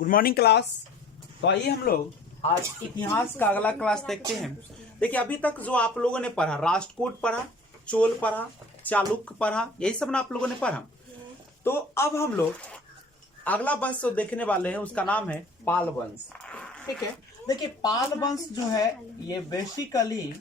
Good morning class. तो आइए हम लोग आज इतिहास का अगला क्लास देखते हैं। देखिए अभी तक जो आप लोगों ने पढ़ा, राष्ट्रकूट पढ़ा, चोल पढ़ा, चालुक्य पढ़ा, यही सब ना आप लोगों ने पढ़ा। तो अब हम लोग अगला वंश जो देखने वाले हैं उसका नाम है पाल वंश। ठीक है, देखिए पाल वंश जो है ये बेसिकली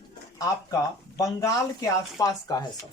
आपका बंगाल के आसपास का है सब।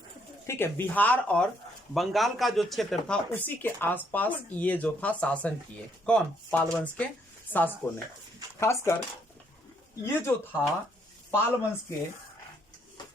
ठीक है, बिहार और बंगाल का जो क्षेत्र था उसी के आसपास ये जो था शासन किए। कौन? पाल वंश के शासकों ने। खासकर ये जो था पाल वंश के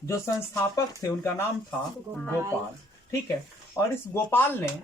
जो संस्थापक थे उनका नाम था गोपाल। ठीक है, और इस गोपाल ने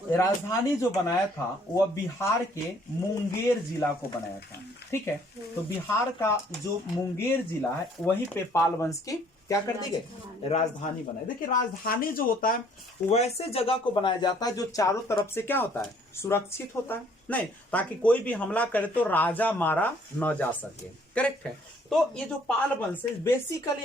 राजधानी जो बनाया था वह बिहार के मुंगेर जिला को बनाया था। ठीक है, तो बिहार का जो मुंगेर जिला है वहीं पे पाल वंश की क्या कर दी गई? राजधानी बनाई। देखिए राजधानी जो होता है वैसे जगह को बनाया जाता है जो चारों तरफ से क्या होता है? सुरक्षित होता है, नहीं ताकि कोई भी हमला करे तो राजा मारा न जा सके। करेक्ट है। तो ये जो पाल वंश है बेसिकली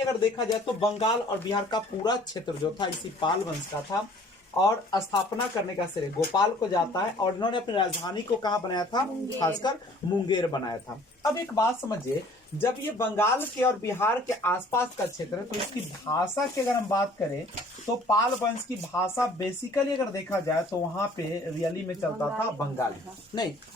अगर देखा जाए तो बंगाल और बिहार का पूरा क्षेत्र जो था इसी पाल वंश का था, और स्थापना करने का श्रेय गोपाल को जाता है। और इन्होंने अपनी राजधानी को कहाँ बनाया था? खासकर मुंगेर बनाया था। अब एक बात समझिए, जब ये बंगाल के और बिहार के आसपास का क्षेत्र है तो इसकी भाषा की अगर हम बात करें तो पाल वंश की भाषा बेसिकली अगर देखा जाए तो वहां पे रियली में चलता था बंगाली। नहीं,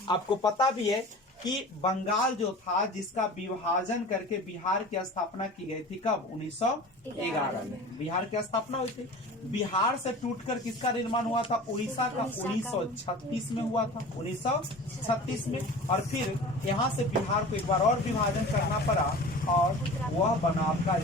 आपको पता भी है कि बंगाल जो था जिसका विभाजन करके बिहार की स्थापना की गई थी कब? 1911 में बिहार की स्थापना हुई थी। बिहार से टूटकर किसका निर्माण हुआ था? उड़ीसा का 1936 में हुआ था, 1936 में। और फिर यहाँ से बिहार को एक बार और विभाजन करना पड़ा और वह बना आपका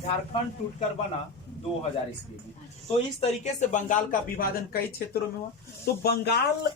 झारखंड टूटकर बना 2000 ईस्वी में। तो इस तरीके से बंगाल का विभाजन कई क्षेत्रों में हुआ। तो बंगाल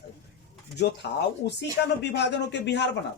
जो था उसी का ना विभाजन होकर बिहार बना।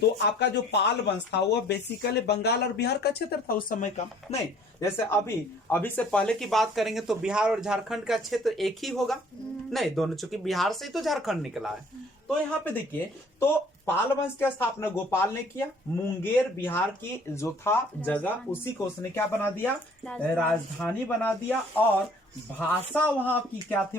तो आपका जो पाल वंश था वह बेसिकली बंगाल और बिहार का क्षेत्र था उस समय का। नहीं, जैसे अभी से पहले की बात करेंगे तो बिहार और झारखंड का क्षेत्र एक ही होगा। नहीं, दोनों, चूंकि बिहार से ही तो झारखंड निकला है। तो यहाँ पे देखिए, तो पाल वंश की स्थापना गोपाल ने किया। मुंगेर बिहार की जो था जगह उसी को उसने क्या बना दिया? राजधानी बना दिया। और भाषा वहां की क्या थी?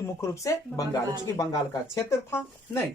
मुख्य रूप से बंगाली, चूंकि बंगाल का क्षेत्र था। नहीं,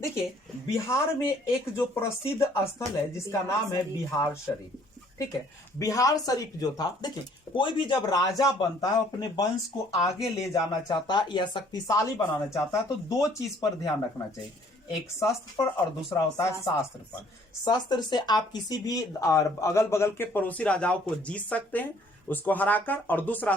देखिए बिहार में एक जो प्रसिद्ध स्थल है जिसका नाम है बिहार शरीफ। ठीक है, बिहार शरीफ जो था, देखिए कोई भी जब राजा बनता है अपने वंश को आगे ले जाना चाहता है या शक्तिशाली बनाना चाहता है तो दो चीज पर ध्यान रखना चाहिए, एक शस्त्र पर और दूसरा होता है शास्त्र पर। शस्त्र से आप किसी भी अगल बगल के पड़ोसी राजाओं को जीत सकते हैं उसको हराकर, और दूसरा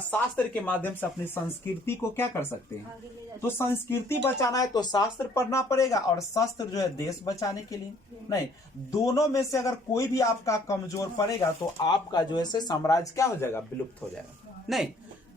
शास्त्र के माध्यम से अपनी संस्कृति को क्या कर सकते हैं? तो संस्कृति बचाना है तो शास्त्र पढ़ना पड़ेगा, और शस्त्र जो है देश बचाने के लिए। नहीं, दोनों में से अगर कोई भी आपका कमजोर पड़ेगा तो आपका जो है साम्राज्य क्या हो जाएगा? विलुप्त हो जाएगा। नहीं,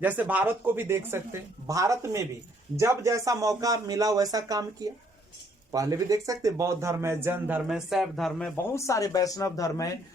जैसे भारत को भी देख सकते हैं, भारत में भी जब जैसा मौका मिला वैसा काम किया। पहले भी देख सकते, बौद्ध धर्म है, जैन धर्म है, शैव धर्म है, बहुत सारे वैष्णव धर्म है,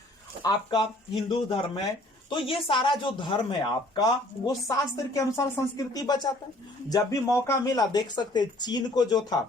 आपका हिंदू धर्म है। तो ये सारा जो धर्म है आपका वो शास्त्र के अनुसार संस्कृति बचाता है। जब भी मौका मिला देख सकते, चीन को जो था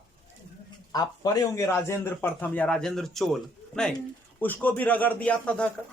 आप पढ़े होंगे, राजेंद्र प्रथम या राजेंद्र चोल, नहीं उसको भी रगड़ दिया था धकर।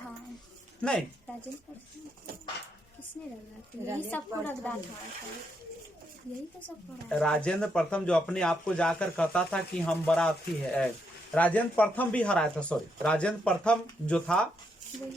नहीं, राजेंद्र प्रथम जो अपने आप को जाकर कहता था कि हम बड़ा अथी है, राजेंद्र प्रथम भी हराया था। सॉरी, राजेंद्र प्रथम जो था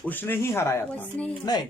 उसने ही हराया था। नहीं,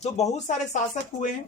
तो बहुत सारे शासक हुए हैं।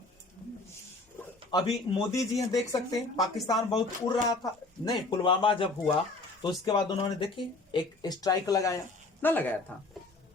अभी मोदी जी हैं, देख सकते हैं पाकिस्तान बहुत उड़ रहा था। नहीं, पुलवामा जब हुआ तो उसके बाद उन्होंने देखिए एक स्ट्राइक लगाया, ना लगाया था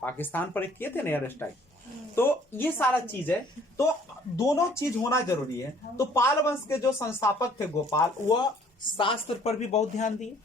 पाकिस्तान पर, एक किए थे ना एयर स्ट्राइक। तो ये सारा चीज है, तो दोनों चीज होना जरूरी है। तो पाल वंश के जो संस्थापक थे गोपाल, वह शास्त्र पर भी बहुत ध्यान दिए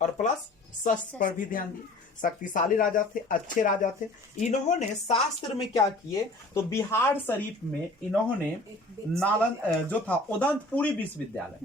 और प्लस शस्त्र पर भी ध्यान दिए। शक्तिशाली राजा थे, अच्छे राजा थे। इन्होंने शास्त्र में क्या किए तो बिहार शरीफ में इन्होंने जो था उदंतपुरी विश्वविद्यालय,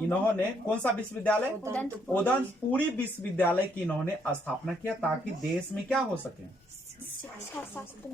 इन्होंने कौन सा विश्वविद्यालय? उदंतपुरी विश्वविद्यालय की इन्होंने स्थापना किया ताकि देश में क्या हो सके?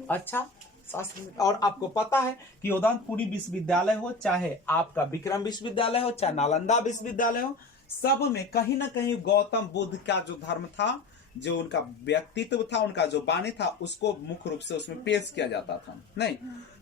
अच्छा शास्त्र। और आपको पता है कि उदंतपुरी विश्वविद्यालय हो, चाहे आपका विक्रम विश्वविद्यालय हो, चाहे नालंदा विश्वविद्यालय हो, सब में कहीं ना कहीं गौतम बुद्ध का जो धर्म था, जो उनका व्यक्तित्व था, उनका जो वाणी था, उसको मुख्य रूप से उसमें पेश किया जाता था। नहीं,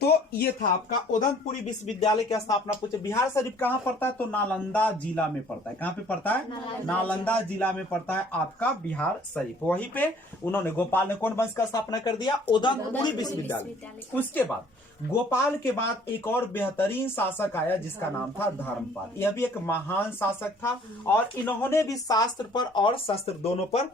तो ये था आपका उदनपुरी विश्वविद्यालय की स्थापना पूछे। बिहार शरीफ कहाँ पड़ता है? तो नालंदा जिला में पड़ता है। कहाँ पे पड़ता है? नालंदा जिला में पड़ता है आपका बिहार शरीफ। वहीं पे उन्होंने, गोपाल ने कौन वंश का स्थापना कर दिया? उदनपुरी विश्वविद्यालय। उसके बाद गोपाल के बाद एक और बेहतरीन शासक आया जिसका नाम था धर्मपाल। यह भी एक महान शासक था और इन्होंने भी शास्त्र पर और शस्त्र दोनों पर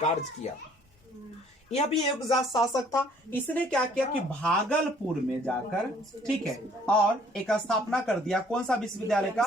कार्य किया। यह भी एक शासक था। इसने क्या किया कि भागलपुर में जाकर, ठीक है, और एक स्थापना कर दिया। कौन सा विश्वविद्यालय का?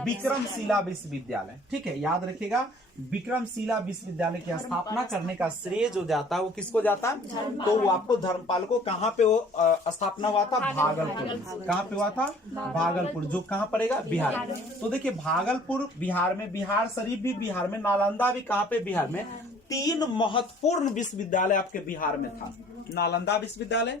विक्रमशिला विश्वविद्यालय। ठीक है, याद रखिएगा, विक्रमशिला विश्वविद्यालय की स्थापना करने का श्रेय जो जाता है वो किसको जाता है? तो वो आपको धर्मपाल को। कहाँ पे वो स्थापना हुआ था? भागलपुर। कहाँ पे हुआ था? भागलपुर, जो कहाँ पड़ेगा? बिहार में। तो देखिए, भागलपुर बिहार में, बिहार शरीफ भी बिहार में, नालंदा भी कहाँ पे? बिहार में। 3 महत्वपूर्ण विश्वविद्यालय आपके बिहार में था। नालंदा विश्वविद्यालय,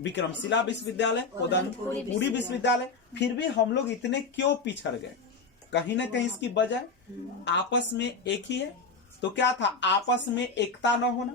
विक्रमशिला विश्वविद्यालय, उदनपुरी विश्वविद्यालय। फिर भी हम लोग इतने क्यों पिछड़ गए? कहीं ना कहीं इसकी वजह आपस में एक ही है। तो क्या था? आपस में एकता न होना।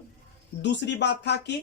दूसरी बात था कि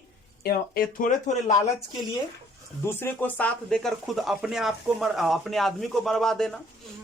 थोड़े थोड़े लालच के लिए दूसरे को साथ देकर खुद अपने आप को अपने आदमी को मरवा देना,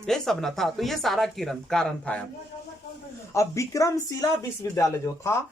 ये सब ना था। तो ये सारा कारण था। अब विक्रमशिला विश्वविद्यालय जो था,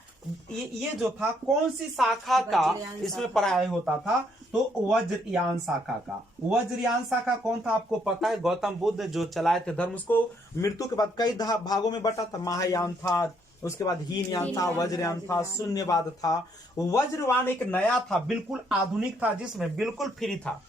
ये जो था कौन सी शाखा का इसमें पढ़ाई होता था? तो वज्रयान शाखा का। वज्रयान शाखा कौन था आपको पता है? गौतम बुद्ध जो चलाए थे धर्म, उसको मृत्यु के बाद कई भागों में बटा था। महायान था, उसके बाद हीनयान था, वज्रयान था, शून्यवाद था। वज्रयान एक नया था, बिल्कुल आधुनिक था, जिसमें बिल्कुल फ्री था,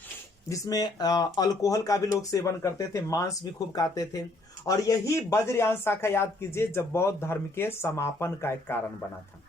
जिसमें अल्कोहल का भी लोग सेवन करते थे, मांस भी खूब खाते थे। और यही वज्रयान शाखा, याद कीजिए, जब बौद्ध धर्म के समापन का एक कारण बना था।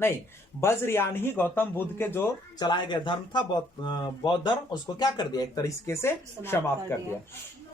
नहीं, वज्रयान ही गौतम बुद्ध के जो चलाए गए धर्म था, बौद्ध धर्म, उसको क्या कर दिया? एक तरीके से समाप्त कर दिया।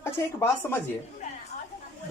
अच्छा, एक बात समझिए,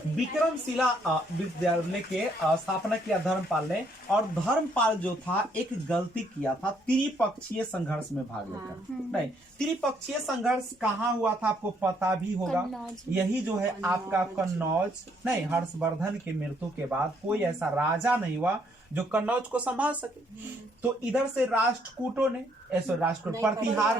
विक्रमशिला विश्वविद्यालय के स्थापना किया धर्मपाल ने, और धर्मपाल जो था एक गलती किया था, त्रिपक्षीय संघर्ष में भाग लेकर। नहीं, त्रिपक्षीय संघर्ष कहाँ हुआ था आपको पता भी होगा। यही जो है आपका कन्नौज। नहीं, हर्षवर्धन की मृत्यु के बाद कोई ऐसा राजा नहीं हुआ जो कन्नौज को संभाल सके। तो इधर से राष्ट्रकूटों ने, राष्ट्रकूट प्रतिहार,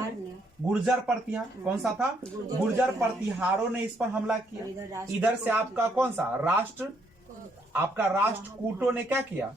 गुर्जर प्रतिहार, कौन सा था? गुर्जर प्रतिहारों ने इस पर हमला किया। इधर से आपका कौन सा आपका राष्ट्रकूटों ने क्या किया?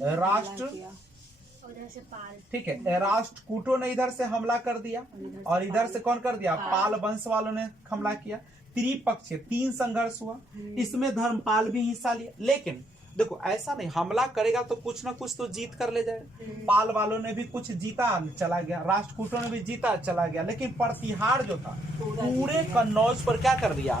ठीक है, राष्ट्रकूटों ने इधर से हमला कर दिया, और इधर से कौन कर दिया? पाल वंश वालों ने हमला किया। त्रिपक्षीय 3 संघर्ष हुआ, इसमें धर्मपाल भी हिस्सा लिया। लेकिन देखो, ऐसा नहीं, हमला करेगा तो कुछ ना कुछ तो जीत कर ले जाएगा। पाल वालों ने भी कुछ जीता, चला गया, राष्ट्रकूटों ने भी जीता, चला गया। लेकिन प्रतिहार जो था पूरे कन्नौज पर क्या कर दिया?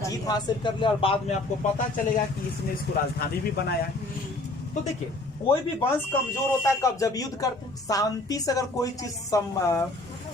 जीत हासिल कर लिया। और बाद में आपको पता चलेगा कि इसने इसको राजधानी भी बनाया है। तो देखिए, कोई भी वंश कमजोर होता है कब? जब युद्ध करते। शांति से अगर कोई चीज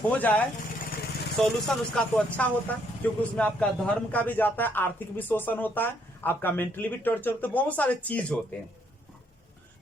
हो जाए, सॉल्यूशन उसका तो अच्छा होता है, क्योंकि उसमें आपका धर्म का भी जाता है, आर्थिक भी शोषण होता है, आपका मेंटली भी टॉर्चर होता है, बहुत सारे चीज होते हैं।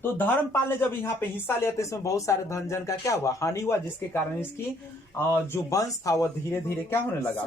तो धर्मपाल ने जब यहाँ पे हिस्सा लिया तो इसमें बहुत सारे धन जन का क्या हुआ? हानि हुआ, जिसके कारण इसकी जो वंश था वो धीरे धीरे क्या होने लगा।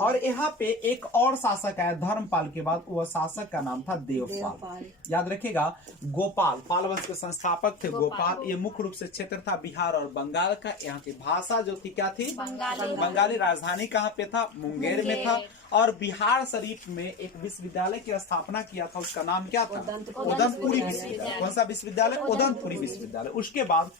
और यहाँ पे एक और शासक आया धर्मपाल के बाद, वह शासक का नाम था देवपाल। याद रखिएगा, गोपाल, पाल वंश के संस्थापक थे गोपाल। ये मुख्य रूप से क्षेत्र था बिहार और बंगाल का। यहाँ की भाषा जो थी क्या थी? बंगाली। राजधानी कहाँ पे था? मुंगेर में था। और बिहार शरीफ में एक विश्वविद्यालय की स्थापना किया था, उसका नाम क्या था? उदनपुरी विश्वविद्यालय। कौन सा विश्वविद्यालय? उदनपुरी विश्वविद्यालय। उसके बाद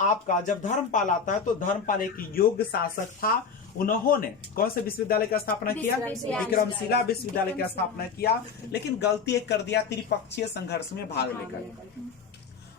आपका जब धर्मपाल आता है तो धर्मपाल एक योग्य शासक था। उन्होंने कौन से विश्वविद्यालय की स्थापना किया? विक्रमशिला विश्वविद्यालय की स्थापना किया। लेकिन गलती एक कर दिया, त्रिपक्षीय संघर्ष में भाग लेकर।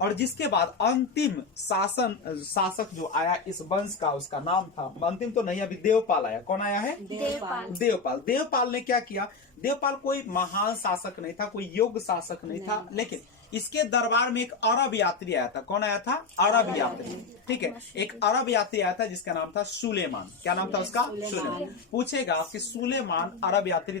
और जिसके बाद अंतिम शासक जो आया इस वंश का, उसका नाम था, अंतिम तो नहीं, अभी देवपाल आया। कौन आया है? देवपाल। देवपाल ने क्या किया? देवपाल कोई महान शासक नहीं था, कोई योग्य शासक नहीं था, लेकिन इसके दरबार में एक अरब यात्री आया था। कौन आया था? अरब यात्री। ठीक है, एक अरब यात्री आया था जिसका नाम था सुलेमान। क्या नाम था उसका? सुलेमान। पूछेगा कि सुलेमान अरब यात्री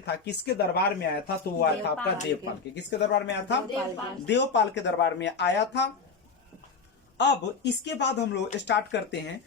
था, किसके दरबार में आया था? तो वो आया था आपका देवपाल के। किसके दरबार में आया था? देवपाल के दरबार में आया था। अब इसके बाद हम लोग स्टार्ट करते हैं,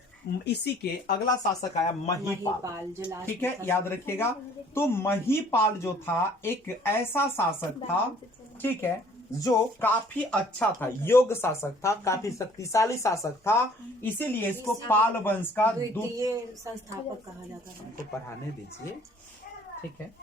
इसी के अगला शासक आया महीपाल। ठीक है, याद रखिएगा। तो महीपाल जो था एक ऐसा शासक था, ठीक है, जो काफी अच्छा था, योग्य शासक था, काफी शक्तिशाली शासक था, इसीलिए इसको पाल वंश का द्वितीय संस्थापक कहा जाता है। हमको पढ़ाने दीजिए, ठीक है।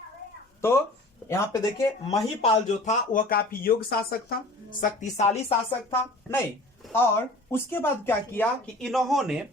तो यहाँ पे देखिए, महिपाल जो था वह काफी योग्य शासक था, शक्तिशाली शासक था, नहीं, और उसके बाद क्या किया कि इन्होंने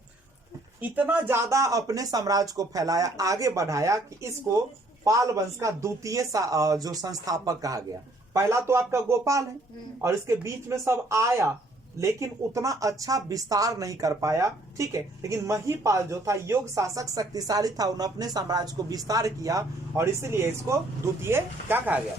इतना ज्यादा अपने साम्राज्य को फैलाया, आगे बढ़ाया कि इसको पाल वंश का द्वितीय जो संस्थापक कहा गया। पहला तो आपका गोपाल है और इसके बीच में सब आया, लेकिन उतना अच्छा विस्तार नहीं कर पाया, ठीक है। लेकिन महिपाल जो था योग्य शासक, शक्तिशाली था, उन्होंने अपने साम्राज्य को विस्तार किया और इसीलिए इसको द्वितीय क्या कहा गया,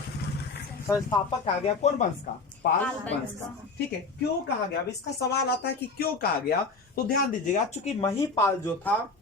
संस्थापक कहा गया। कौन वंश का? पाल वंश का, ठीक है। क्यों कहा गया? अब इसका सवाल आता है कि क्यों कहा गया, तो ध्यान दीजिएगा, चूंकि महिपाल जो था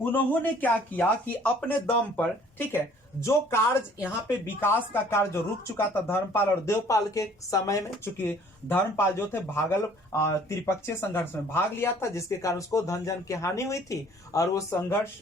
उन्होंने क्या किया कि अपने दम पर, ठीक है, जो कार्य यहाँ पे विकास का कार्य जो रुक चुका था धर्मपाल और देवपाल के समय में, चूंकि धर्मपाल जो थे भागल त्रिपक्षीय संघर्ष में भाग लिया था, जिसके कारण उसको धन जन की हानि हुई थी और वो संघर्ष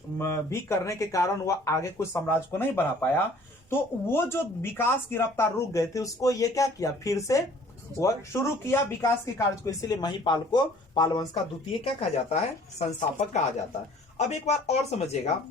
भी करने के कारण वह आगे कुछ साम्राज्य को नहीं बढ़ा पाया। तो वो जो विकास की रफ्तार रुक गए थे, उसको ये क्या किया, फिर से वह शुरू किया विकास के कार्य को, इसीलिए महिपाल को पाल वंश का द्वितीय क्या कहा जाता है, संस्थापक कहा जाता है। अब एक बार और समझिएगा,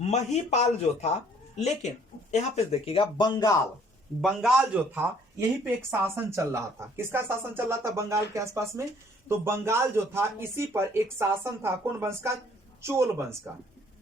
महिपाल जो था, लेकिन यहाँ पे देखिएगा बंगाल जो था, यहीं पे एक शासन चल रहा था। किसका शासन चल रहा था बंगाल के आसपास में? तो बंगाल जो था, इसी पर एक शासन था, कौन वंश का? चोल वंश का।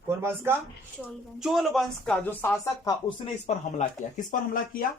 कौन वंश का? चोल वंश का जो शासक था उसने इस पर हमला किया। किस पर हमला किया?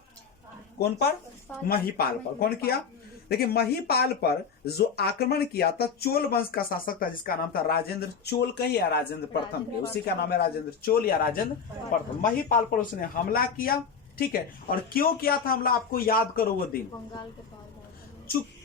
कौन पर? महिपाल पर। कौन किया? देखिए, महिपाल पर जो आक्रमण किया था चोल वंश का शासक था, जिसका नाम था राजेंद्र चोल कही या राजेंद्र प्रथम के, उसी का नाम है राजेंद्र चोल या राजेंद्र प्रथम। महिपाल पर उसने हमला किया, ठीक है। और क्यों किया था हमला, आपको याद करो वो दिन,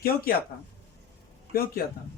क्यों किया था? क्यों किया था?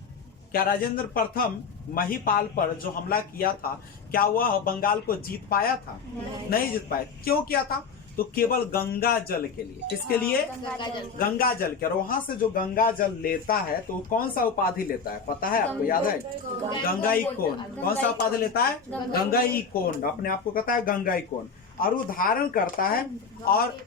क्या राजेंद्र प्रथम महिपाल पर जो हमला किया था, क्या वह बंगाल को जीत पाया था? नहीं जीत पाया। क्यों किया था? तो केवल गंगा जल के लिए। किसके लिए? गंगा जल के। और वहां से जो गंगा जल लेता है तो कौन सा उपाधि लेता है, पता है आपको? याद है? गंगाईकोंड। कौन सा उपाधि लेता है? गंगाईकोंड। अपने आप को कहता है गंगाईकोंड, और वो धारण करता है और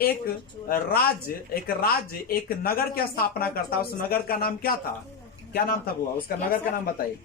एक राज्य एक नगर की स्थापना करता है। उस नगर का नाम क्या था? क्या नाम था वो? उसका नगर का नाम बताइए।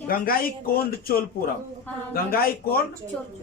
गंगाईकोंड चोलपुरम। गंगाईकोंड,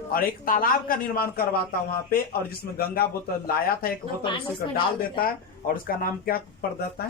और एक तालाब का निर्माण करवाता वहां पे, और जिसमें गंगा बोतल लाया था, एक बोतल उसी को डाल देता है और उसका नाम क्या पड़ जाता है?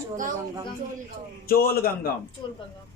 चोल गंगम।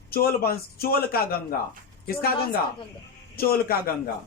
चोल वंश, चोल का गंगा। किसका गंगा? चोल का गंगा।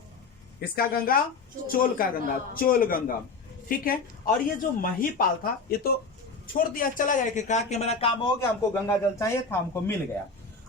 किसका गंगा? चोल का गंगा, चोल गंगम, ठीक है। और ये जो महिपाल था, ये तो छोड़ दिया, चला गया, कि कहा कि मेरा काम हो गया, हमको गंगा जल चाहिए था, हमको मिल गया।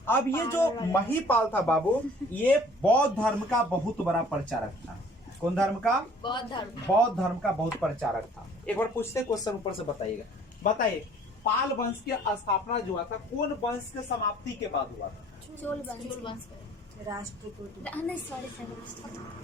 अब ये जो महिपाल था बाबू, ये बौद्ध धर्म का बहुत बड़ा प्रचारक था। कौन धर्म का? बौद्ध धर्म का बहुत प्रचारक था। एक बार पूछते क्वेश्चन ऊपर से बताइएगा, बताइए पाल वंश की स्थापना जो हुआ था, कौन वंश के समाप्ति के बाद हुआ था?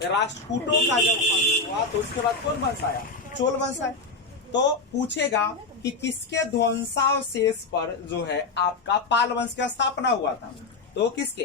राष्ट्रकूटों का जब वंश हुआ तो उसके बाद कौन वंश आया? चोल वंश आया। तो पूछेगा कि किसके ध्वंसावशेष पर जो है आपका पाल वंश का स्थापना हुआ था? तो किसके?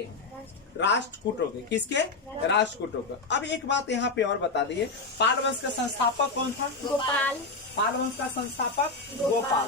राष्ट्रकूटों के। किसके? राष्ट्रकूटों के। अब एक बात यहाँ पे और बता दिए, पाल वंश का संस्थापक कौन था? गोपाल। पाल वंश का संस्थापक गोपाल।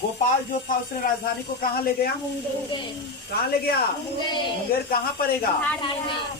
गोपाल जो था उसने राजधानी को कहाँ ले गया? कहाँ ले गया? मुंगेर। कहाँ पड़ेगा?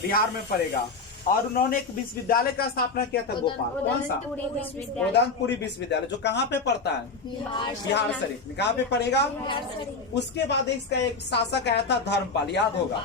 बिहार में पड़ेगा। और उन्होंने एक विश्वविद्यालय का स्थापना किया था गोपाल। कौन सा? उदयपुरी विश्वविद्यालय, जो कहाँ पे पड़ता है? बिहार शरीफ में। कहाँ पे पड़ेगा? उसके बाद इसका एक शासक आया था धर्मपाल, याद होगा।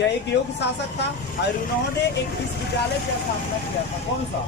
यह एक योग्य शासक था और उन्होंने एक विश्वविद्यालय की स्थापना किया था। कौन सा?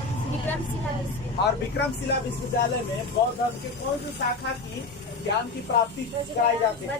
और विक्रमशिला विश्वविद्यालय में बौद्ध धर्म के कौन सी शाखा की ज्ञान की प्राप्ति कराई जाती है?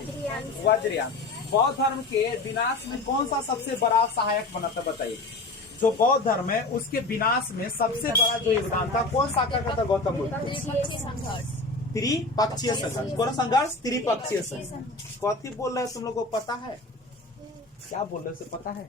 वज्रयान। बौद्ध धर्म के विनाश में कौन सा सबसे बड़ा सहायक बना था, बताइए? जो बौद्ध धर्म है उसके विनाश में सबसे बड़ा जो योगदान था, कौन शाखा का था? गौतम बुद्ध। त्रिपक्षीय संघर्ष। कौन संघर्ष? त्रिपक्षीय संघर्ष। कौथी बोल रहे हैं तुम लोग को पता है? क्या बोल रहे हो पता है?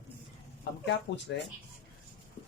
हम क्या पूछ रहे हैं?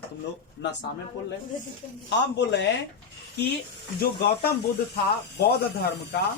तुम लोग नशा में बोल रहे हैं। हम बोल रहे हैं कि जो गौतम बुद्ध था बौद्ध धर्म का,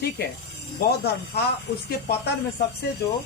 ठीक है, बौद्ध धर्म था, उसके पतन में सबसे जो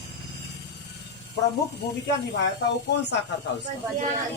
प्रमुख भूमिका निभाया था वो कौन शाखा था? उसका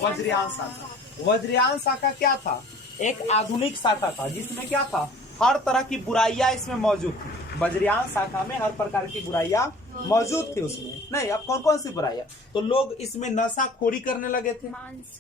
वज्रयान शाखा। वज्रयान शाखा क्या था? एक आधुनिक शाखा था जिसमें क्या था? हर तरह की बुराइयां इसमें मौजूद थी। वज्रयान शाखा में हर प्रकार की बुराइयां मौजूद थी उसमें। नहीं, अब कौन कौन सी बुराइयां? तो लोग इसमें नशाखोरी करने लगे थे।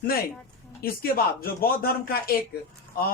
नहीं, इसके बाद जो बौद्ध धर्म का एक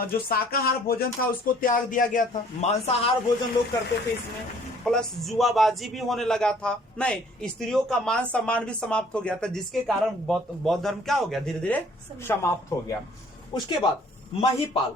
जो शाकाहार भोजन था उसको त्याग दिया गया था। मांसाहार भोजन लोग करते थे इसमें, प्लस जुआबाजी भी होने लगा था। नहीं, स्त्रियों का मान सम्मान भी समाप्त हो गया था, जिसके कारण बौद्ध धर्म क्या हो गया, धीरे धीरे समाप्त हो गया। उसके बाद महिपाल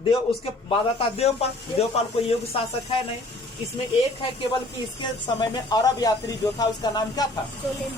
देव, उसके बाद आता देवपाल। देवपाल कोई योग्य शासक है नहीं, इसमें एक है केवल कि इसके समय में अरब यात्री जो था उसका नाम क्या था?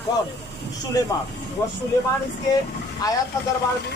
कौन? सुलेमान। वह सुलेमान इसके आया था दरबार में।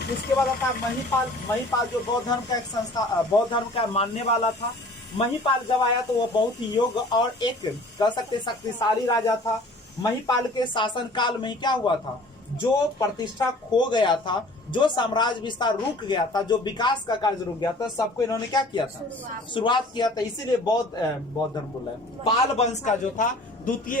इसके बाद आता है महिपाल। महिपाल जो बौद्ध धर्म का एक संस्था, बौद्ध धर्म का मानने वाला था। महिपाल जब आया तो वह बहुत ही योग्य और एक कह सकते शक्तिशाली राजा था। महिपाल के शासन काल में क्या हुआ था, जो प्रतिष्ठा खो गया था, जो साम्राज्य विस्तार रुक गया था, जो विकास का कार्य रुक गया था, सबको इन्होंने क्या किया था? शुरुआत किया था। इसीलिए बौद्ध धर्म बोला है। पाल वंश का जो था द्वितीय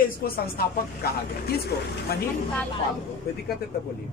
इसको संस्थापक कहा गया। किसको? महिपाल को। कोई दिक्कत है तो बोलिए।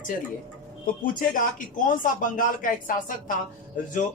चलिए, तो पूछेगा कि कौन सा बंगाल का एक शासक था जो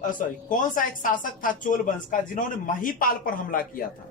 कौन सा एक शासक था चोल वंश का जिन्होंने महिपाल पर हमला किया था?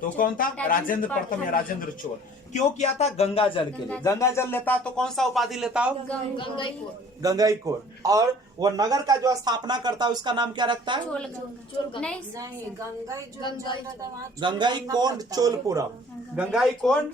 तो कौन था? राजेंद्र प्रथम या राजेंद्र चोल। क्यों किया था? गंगा जल के लिए। गंगा जल लेता तो कौन सा उपाधि लेता हो? गंगाईकोर। और वो नगर का जो स्थापना करता है उसका नाम क्या रखता है? गंगाईकोंड चोलपुरम। गंगाईकोंड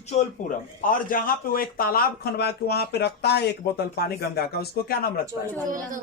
चोलपुरम। और जहाँ पे वो एक तालाब खनवा के वहाँ पे रखता है एक बोतल पानी गंगा का, उसको क्या नाम रखता है?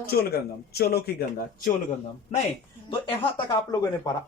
चोलगंगम। चोलो की गंगा, चोलगंगम। नहीं, तो यहाँ तक आप लोगों ने पढ़ा।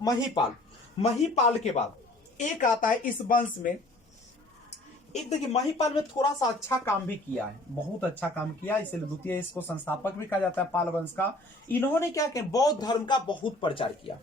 महिपाल के बाद एक आता है इस वंश में, एक देखिए महिपाल में थोड़ा सा अच्छा काम भी किया है, बहुत अच्छा काम किया, इसलिए द्वितीय इसको संस्थापक भी कहा जाता है पाल वंश का। इन्होंने क्या किया? बौद्ध धर्म का बहुत प्रचार किया।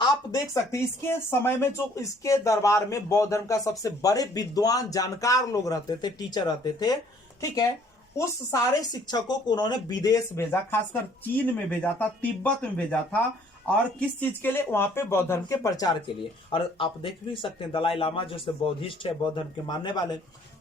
आप देख सकते हैं इसके समय में जो इसके दरबार में बौद्ध धर्म का सबसे बड़े विद्वान जानकार लोग रहते थे, टीचर रहते थे, ठीक है, उस सारे शिक्षकों को उन्होंने विदेश भेजा, खासकर चीन में भेजा था, तिब्बत में भेजा था। और किस चीज के लिए? वहां पे बौद्ध धर्म के प्रचार के लिए। और आप देख भी सकते हैं दलाई लामा जो से बौद्धिस्ट है, बौद्ध धर्म के मानने वाले।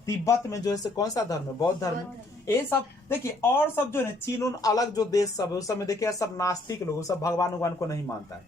तिब्बत में जो है कौन सा धर्म है? बौद्ध धर्म। ये सब देखिए, और सब जो है चीन उन अलग जो देश सब है उस सब में देखिए सब नास्तिक लोग, सब भगवान को नहीं मानता है।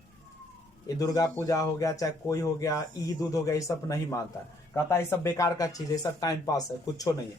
ये दुर्गा पूजा हो गया, चाहे कोई हो गया, ईद उद हो गया, ये सब नहीं मानता है, कहता है ये सब बेकार का चीज है, सब टाइम पास है, कुछ नहीं है।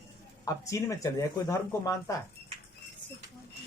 अब चीन में चले जाए, कोई धर्म को मानता है?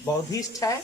बौद्धिस्ट है,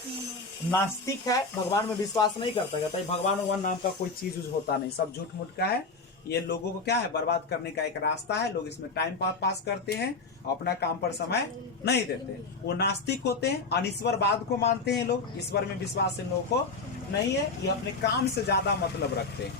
नास्तिक है, भगवान में विश्वास नहीं करता, कहता है भगवान नाम का कोई चीज होता नहीं, सब झूठ मूठ का है। ये लोगों को क्या है? बर्बाद करने का एक रास्ता है। लोग इसमें टाइम पास करते हैं, अपना काम पर समय नहीं देते। वो नास्तिक होते हैं, अनिश्वरवाद को मानते हैं लोग, ईश्वर में विश्वास इन लोगों को नहीं है, ये अपने काम से ज्यादा मतलब रखते हैं,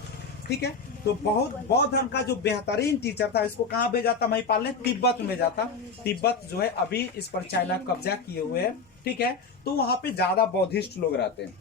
ठीक है। तो बौद्ध धर्म का जो बेहतरीन टीचर था, इसको कहाँ भेजा था महिपाल ने? तिब्बत में भेजा था। तिब्बत जो है अभी इस पर चाइना कब्जा किए हुए है, ठीक है, तो वहां पे ज्यादा बौद्धिस्ट लोग रहते हैं।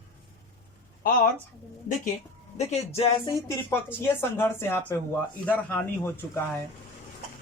और देखिए जैसे ही त्रिपक्षीय संघर्ष यहाँ पे हुआ, इधर हानि हो चुका है,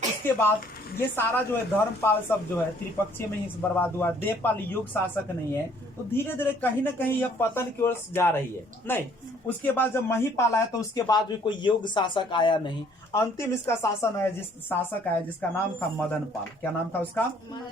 इसके बाद ये सारा जो है धर्मपाल सब जो है त्रिपक्षीय में ही बर्बाद हुआ। देवपाल युग शासक नहीं है, तो धीरे धीरे कहीं ना कहीं यह पतन की ओर जा रही है। नहीं, उसके बाद जब महिपाल आया तो उसके बाद भी कोई योग्य शासक आया नहीं। अंतिम इसका शासन आया, शासक आया जिसका नाम था मदनपाल। क्या नाम था उसका?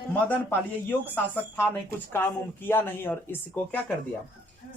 मदनपाल। ये योग्य शासक था नहीं, कुछ काम उम किया नहीं, और इसको क्या कर दिया?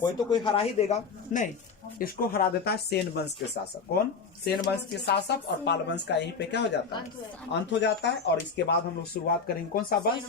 कोई तो कोई हरा ही देगा, नहीं, इसको हरा देता है सेन वंश के शासक। कौन? सेन वंश के शासक। और पाल वंश का यहीं पे क्या हो जाता है? अंत हो जाता है। और इसके बाद हम लोग शुरुआत करेंगे कौन सा वंश?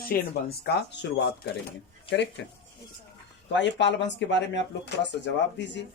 सेन वंश का शुरुआत करेंगे। करेक्ट है। तो आइए पाल वंश के बारे में आप लोग थोड़ा सा जवाब दीजिए,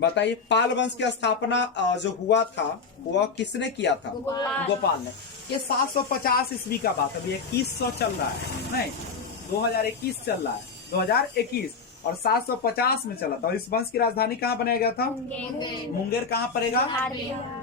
बताइए पाल वंश की स्थापना जो हुआ था वह किसने किया था? गोपाल ने। ये 750 ईस्वी का बात, अभी 2100 चल रहा है, नहीं 2021 चल रहा है, 2021 और 750 में चला था। और इस वंश की राजधानी कहाँ बनाया गया था? मुंगेर। कहाँ पड़ेगा?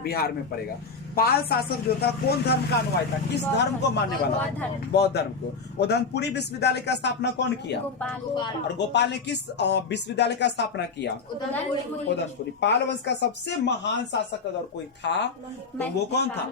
बिहार में पड़ेगा। पाल शासक जो था कौन धर्म का अनुयायी था? किस धर्म को मानने वाला? बौद्ध धर्म को। उदयपुरी विश्वविद्यालय का स्थापना कौन किया? और गोपाल ने किस विश्वविद्यालय का स्थापना किया? उदयपुरी। पाल वंश का सबसे महान शासक अगर कोई था तो वो कौन था?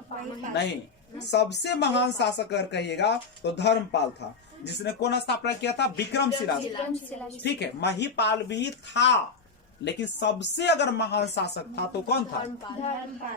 नहीं, सबसे महान शासक अगर कहिएगा तो धर्मपाल था, जिसने कौन स्थापना किया था? विक्रमशिला। ठीक है, महिपाल भी था, लेकिन सबसे अगर महान शासक था तो कौन था?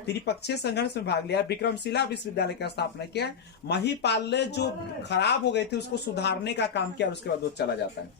त्रिपक्षीय संघर्ष में भाग लिया, विक्रमशिला विश्वविद्यालय का स्थापना किया। महिपाल ने जो खराब हो गए थे उसको सुधारने का काम किया और उसके बाद वो चला जाता है।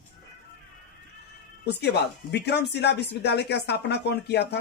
उसके बाद विक्रमशिला विश्वविद्यालय की स्थापना कौन किया था?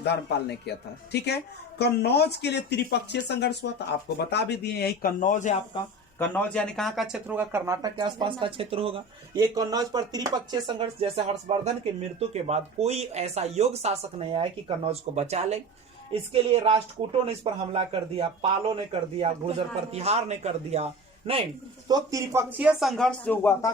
धर्मपाल ने किया था। ठीक है। कन्नौज के लिए त्रिपक्षीय संघर्ष हुआ था, आपको बता भी दिए, यही कन्नौज है आपका। कन्नौज यानी कहाँ का क्षेत्र होगा? कर्नाटक के आसपास का क्षेत्र होगा। ये कन्नौज पर त्रिपक्षीय संघर्ष, जैसे हर्षवर्धन के मृत्यु के बाद कोई ऐसा योग्य शासक नहीं आया कि कन्नौज को बचा ले। इसके लिए राष्ट्रकूटों ने इस पर हमला कर दिया, पालों ने कर दिया, गुर्जर प्रतिहार ने कर दिया। नहीं तो त्रिपक्षीय संघर्ष जो हुआ था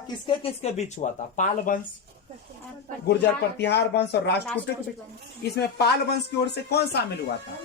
किसके किसके बीच हुआ था? पाल वंश, गुर्जर प्रतिहार वंश और राष्ट्रकूटों के बीच। इसमें पाल वंश की ओर से कौन शामिल हुआ था?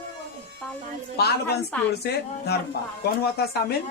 पाल वंश की ओर से धर्मपाल। कौन हुआ था शामिल?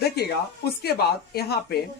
देखिएगा, उसके बाद यहाँ पे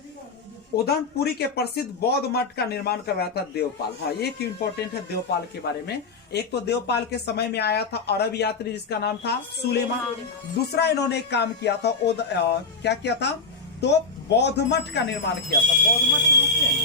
उदयपुरी के प्रसिद्ध बौद्ध मठ का निर्माण करवाया था देवपाल। हाँ, ये क्यों इम्पोर्टेंट है देवपाल के बारे में? एक तो देवपाल के समय में आया था अरब यात्री जिसका नाम था सुलेमान। दूसरा इन्होंने एक काम किया था, क्या किया था? तो बौद्ध मठ का निर्माण किया था। बौद्ध मठ समझते हैं?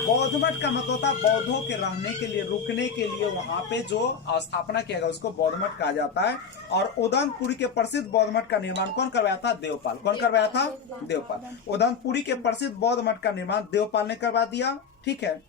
बौद्ध मठ का मतलब होता है बौद्धों के रहने के लिए, रुकने के लिए वहां पे जो स्थापना किया गया उसको बौद्ध मठ कहा जाता है। और उदयपुरी के प्रसिद्ध बौद्ध मठ का निर्माण कौन करवाया था? देवपाल। कौन करवाया था? देवपाल। उदयपुरी के प्रसिद्ध बौद्ध मठ का निर्माण देवपाल ने करवा दिया। ठीक है।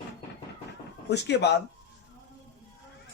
उसके बाद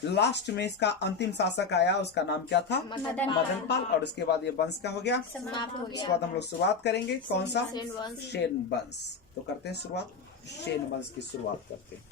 लास्ट में इसका अंतिम शासक आया, उसका नाम क्या था? मदनपाल। और उसके बाद ये वंश का हो गया समाप्त हो गया। उसके बाद हम लोग शुरुआत करेंगे कौन सा? सेन वंश। तो करते हैं शुरुआत, सेन वंश की शुरुआत करते हैं।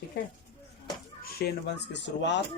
ठीक है, सेन वंश की शुरुआत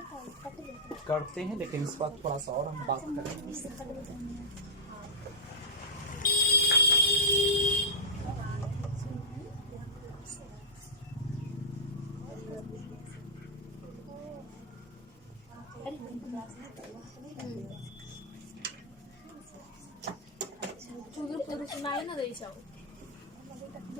करते हैं, लेकिन इस बात थोड़ा सा और हम बात करेंगे।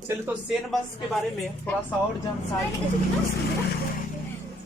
चलिए, तो सेन वंश के बारे में थोड़ा सा और जानकारी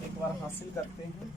एक बार हासिल करते हैं।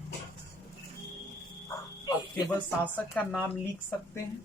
आप केवल शासक का नाम लिख सकते हैं।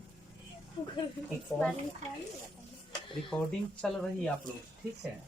रिकॉर्डिंग चल रही है आप लोग, ठीक है?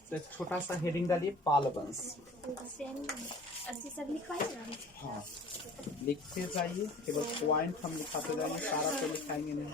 तो एक छोटा सा हेडिंग डालिए, पाल वंश। हाँ, लिखते जाइए, केवल पॉइंट हम लिखाते जाएंगे, सारा तो लिखाएंगे नहीं।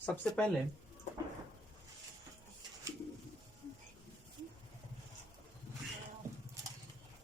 सबसे पहले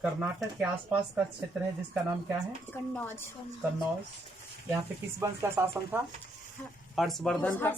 कर्नाटक के आसपास का क्षेत्र है जिसका नाम क्या है? कन्नौज। कन्नौज। यहाँ पे किस वंश का शासन था? हर्षवर्धन का।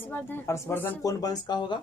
हर्षवर्धन कौन वंश का होगा?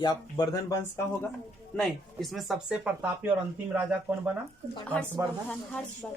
या वर्धन वंश का होगा? नहीं, इसमें सबसे प्रतापी और अंतिम राजा कौन बना? हर्षवर्धन।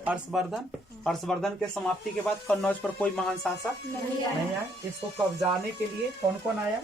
हर्षवर्धन। हर्षवर्धन के समाप्ति के बाद कन्नौज पर कोई महान शासक नहीं आया। इसको कब्जाने के लिए कौन कौन आया?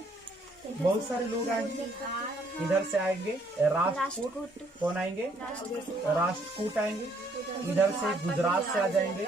बहुत सारे लोग आएंगे। इधर से आएंगे राष्ट्रकूट। कौन आएंगे? राष्ट्रकूट आएंगे। इधर से गुजरात से आ जाएंगे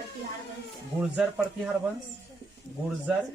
गुर्जर प्रतिहार वंश। गुर्जर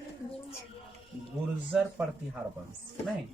प्रतिहार वंश नहीं,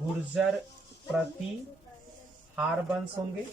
गुर्जर प्रतिहार वंश होंगे।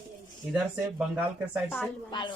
इधर से बंगाल के साइड से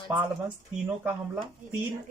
पाल वंश। तीनों का हमला, तीन,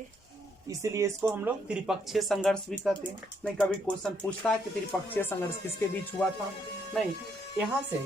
इसलिए इसको हम लोग त्रिपक्षीय संघर्ष भी कहते हैं। नहीं, कभी क्वेश्चन पूछता है कि त्रिपक्षीय संघर्ष किसके बीच हुआ था? नहीं, यहाँ से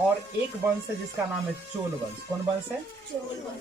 और एक वंश है जिसका नाम है चोल वंश। कौन वंश है?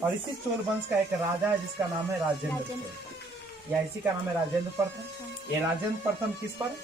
और इसी चोल वंश का एक राजा है जिसका नाम है राजेंद्र चोल, या इसी का नाम है राजेंद्र प्रथम। ये राजेंद्र प्रथम किस पर?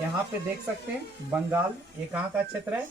यहाँ पे देख सकते हैं बंगाल, ये कहाँ का क्षेत्र है?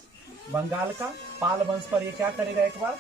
बंगाल का। पाल वंश पर ये क्या करेगा? एक बार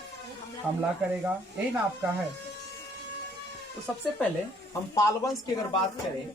हमला करेगा, यही ना आपका है। तो सबसे पहले हम पाल वंश की अगर बात करें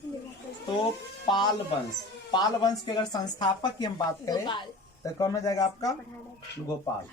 तो पाल वंश के अगर संस्थापक की हम बात करें तो कौन हो जाएगा आपका? गोपाल।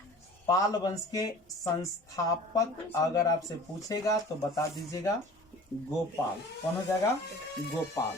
पाल वंश के संस्थापक अगर आपसे पूछेगा तो बता दीजिएगा गोपाल। कौन हो जाएगा? गोपाल।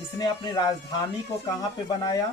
इसने अपनी राजधानी को कहाँ पे बनाया?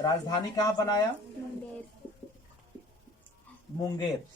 राजधानी कहाँ बनाया? मुंगेर।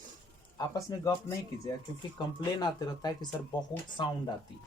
आपस में गप नहीं कीजिएगा क्योंकि कंप्लेन आते रहता है कि सर बहुत साउंड आती है,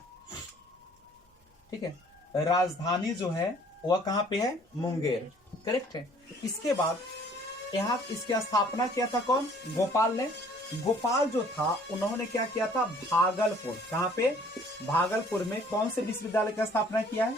ठीक है? राजधानी जो है वह कहाँ पे है? मुंगेर, करेक्ट है। इसके बाद यहाँ इसकी स्थापना किया था कौन? गोपाल ने। गोपाल जो था उन्होंने क्या किया था, भागलपुर, कहाँ पे, भागलपुर में कौन से विश्वविद्यालय की स्थापना किया है,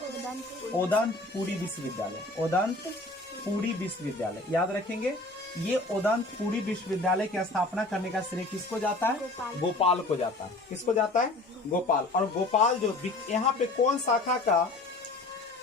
उदंतपुरी विश्वविद्यालय, उदंतपुरी विश्वविद्यालय, याद रखेंगे। ये उदंतपुरी विश्वविद्यालय की स्थापना करने का श्रेय किसको जाता है, गोपाल को जाता है। किसको जाता है, गोपाल। और गोपाल जो यहाँ पे कौन शाखा का,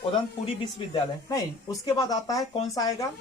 उदंतपुरी विश्वविद्यालय नहीं, उसके बाद आता है कौन सा आएगा,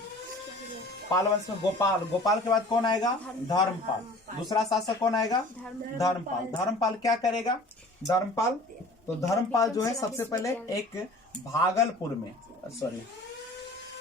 पाल वंश में गोपाल, गोपाल के बाद कौन आएगा, धर्मपाल, दूसरा शासक कौन आएगा, धर्मपाल। धर्मपाल क्या करेगा, धर्मपाल, तो धर्मपाल जो है सबसे पहले एक भागलपुर में, सॉरी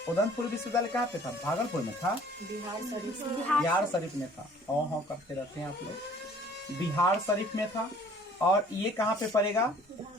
उदंतपुर विश्वविद्यालय कहाँ पे था, भागलपुर में था, बिहार शरीफ में था, हाँ करते रहते हैं आप लोग, बिहार शरीफ में था। और ये कहाँ पे पड़ेगा,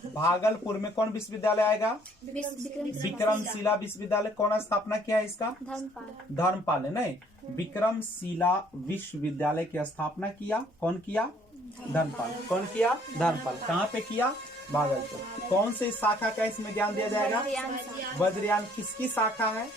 भागलपुर में कौन विश्वविद्यालय आएगा, विक्रमशिला विश्वविद्यालय। कौन स्थापना किया है इसका, धर्मपाल ने, नहीं, विक्रमशिला विश्वविद्यालय की स्थापना किया, कौन किया, धर्मपाल। कौन किया, धर्मपाल। कहाँ पे किया, भागलपुर। कौन से शाखा का इसमें ज्ञान दिया जाएगा, वज्रयान। किसकी शाखा है,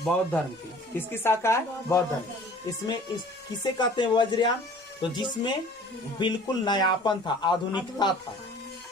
बौद्ध धर्म की। किसकी शाखा है, बौद्ध धर्म। इसमें किसे कहते हैं वज्रयान, तो जिसमें बिल्कुल नयापन था, आधुनिकता था,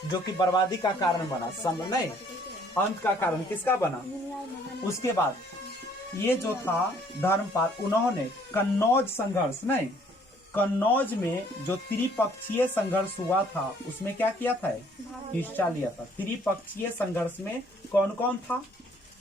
जो कि बर्बादी का कारण बना, नहीं, अंत का कारण किसका बना। उसके बाद ये जो था धर्मपाल, उन्होंने कन्नौज संघर्ष, नहीं, कन्नौज में जो त्रिपक्षीय संघर्ष हुआ था उसमें क्या किया था, हिस्सा लिया था। त्रिपक्षीय संघर्ष में कौन कौन था,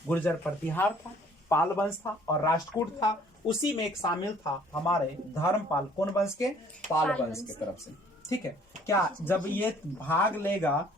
गुर्जर प्रतिहार था, पाल वंश था और राष्ट्रकूट था। उसी में एक शामिल था हमारे धर्मपाल, कौन वंश के, पाल वंश की तरफ से। ठीक है, क्या जब ये भाग लेगा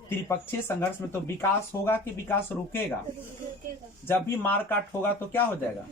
त्रिपक्षीय संघर्ष में तो विकास होगा कि विकास रुकेगा, जब भी मारकाट होगा तो क्या हो जाएगा,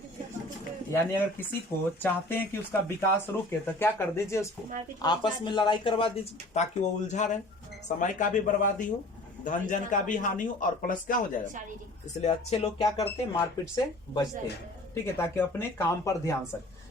यानी अगर किसी को चाहते हैं कि उसका विकास रुके तो क्या कर दीजिए, उसको आपस में लड़ाई करवा दीजिए ताकि वो उलझा रहे, समय का भी बर्बादी हो, धन जन का भी हानि हो और प्लस क्या हो जाएगा। इसलिए अच्छे लोग क्या करते हैं, मारपीट से बचते हैं, ठीक है, ताकि अपने काम पर ध्यान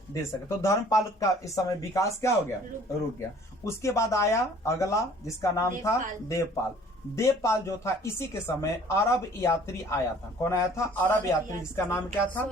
दे सके। तो धर्मपाल का इस समय विकास क्या हो गया, रुक गया। उसके बाद आया अगला जिसका नाम था देवपाल। देवपाल जो था इसी के समय अरब यात्री आया था। कौन आया था, अरब यात्री, जिसका नाम क्या था,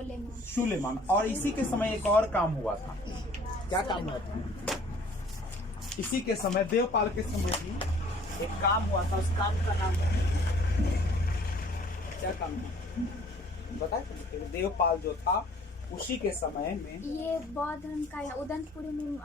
सुलेमान। और इसी के समय एक और काम हुआ था, क्या काम हुआ था, इसी के समय देवपाल के समय भी एक काम हुआ था, उस काम का नाम क्या काम था बताए। देवपाल जो था उसी के समय में ये बौद्ध धर्म का उदंतपुरी में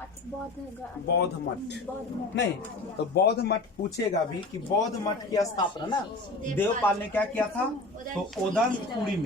बौद्ध मठ नहीं, तो बौद्ध मठ पूछेगा भी कि बौद्ध मठ की स्थापना ना देवपाल ने क्या किया था, तो उदंतपुरी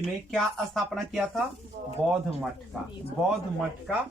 में क्या स्थापना किया था, बौद्ध मठ का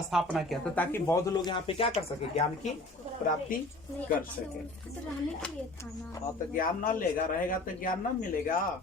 स्थापना किया था, ताकि बौद्ध लोग यहाँ पे क्या कर सके, ज्ञान की प्राप्ति कर सके। रहने के लिए था ना, हाँ, तो ज्ञान ना लेगा, रहेगा तो ज्ञान ना मिलेगा,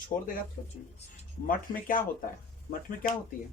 छोड़ देगा तो। मठ में क्या होता है, मठ में क्या होती है,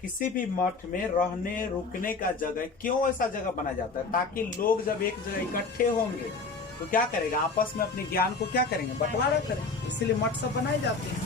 किसी भी मठ में रहने रुकने का जगह, क्यों ऐसा जगह बनाया जाता है, ताकि लोग जब एक जगह इकट्ठे होंगे तो क्या करेगा, आपस में अपने ज्ञान को क्या करेंगे, बंटवारा करेंगे, इसलिए मठ सब बनाए जाते हैं।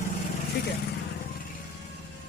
ठीक है,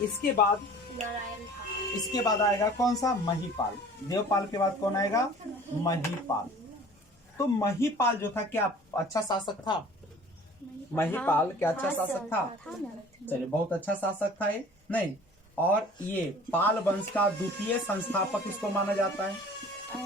इसके बाद आएगा कौन सा, महीपाल। देवपाल के बाद कौन आएगा, महीपाल। तो महीपाल जो था क्या अच्छा शासक था, महीपाल क्या अच्छा शासक था, चलिए बहुत अच्छा शासक था ये, नहीं। और ये पाल वंश का द्वितीय संस्थापक इसको माना जाता है।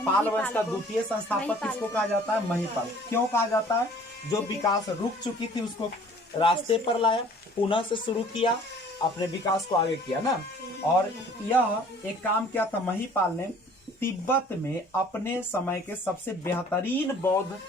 पाल वंश का द्वितीय संस्थापक किसको कहा जाता है, महीपाल। क्यों कहा जाता है, जो विकास रुक चुकी थी उसको रास्ते पर लाया, पुनः से शुरू किया, अपने विकास को आगे किया ना। और यह एक काम किया था महीपाल ने, तिब्बत में अपने समय के सबसे बेहतरीन बौद्ध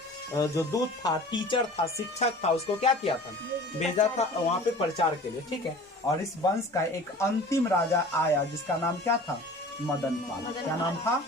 जो दूत था, टीचर था, शिक्षक था, उसको क्या किया था, भेजा था वहाँ पे प्रचार के लिए। ठीक है, और इस वंश का एक अंतिम राजा आया जिसका नाम क्या था, मदनपाल। क्या नाम था,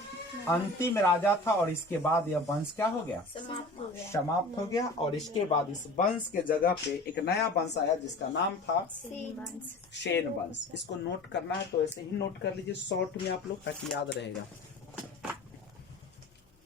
अंतिम राजा था। और इसके बाद यह वंश क्या हो गया, समाप्त हो गया। और इसके बाद इस वंश के जगह पे एक नया वंश आया जिसका नाम था सेन वंश। इसको नोट करना है तो ऐसे ही नोट कर लीजिए शॉर्ट में आप लोग, ताकि याद रहेगा।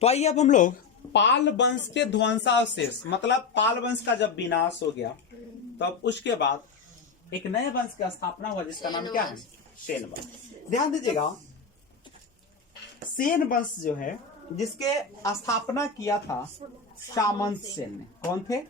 तो आइए अब हम लोग पाल वंश के ध्वंसावशेष, मतलब पाल वंश का जब विनाश हो गया तब उसके बाद एक नए वंश की स्थापना हुआ जिसका नाम क्या है, सेन वंश। ध्यान दीजिएगा, सेन वंश जो है जिसके स्थापना किया था सामंत सेन ने। कौन थे,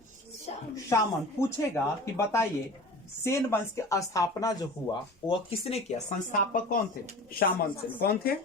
सामंत। पूछेगा कि बताइए सेन वंश की स्थापना जो हुआ वो किसने किया? संस्थापक कौन थे? सामंत सेन। कौन थे?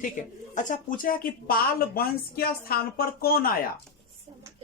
ठीक है। अच्छा, पूछा कि पाल वंश के स्थान पर कौन आया?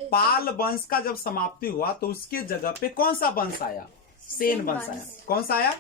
पाल वंश का जब समाप्ति हुआ तो उसके जगह पे कौन सा वंश आया? सेन वंश आया। कौन सा आया?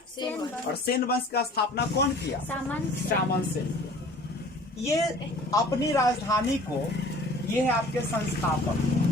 और सेन वंश का स्थापना कौन किया? सामंत सेन किया। ये अपनी राजधानी को, ये है आपके संस्थापक,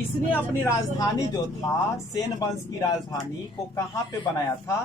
इसने अपनी राजधानी जो था, सेन वंश की राजधानी को कहाँ पे बनाया था?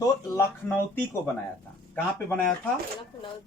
तो लखनौती को बनाया था। कहाँ पे बनाया था?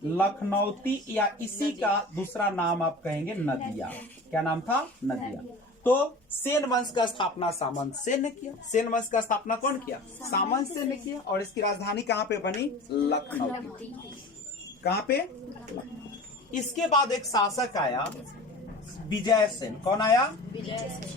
लखनौती, या इसी का दूसरा नाम आप कहेंगे नदिया। क्या नाम था? नदिया। तो सेन वंश का स्थापना सामंत सेन ने किया। सेन वंश का स्थापना कौन किया? सामंत सेन ने किया। और इसकी राजधानी कहाँ पे बनी? लखनौती। कहाँ पे? इसके बाद एक शासक आया, विजय सेन। कौन आया?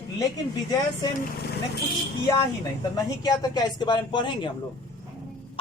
लेकिन विजय सेन ने कुछ किया ही नहीं। तो नहीं किया तो क्या इसके बारे में पढ़ेंगे हम लोग?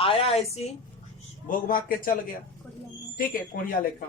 आया ऐसी भोग भाग के चल गया, ठीक है, कोढ़िया लेखा,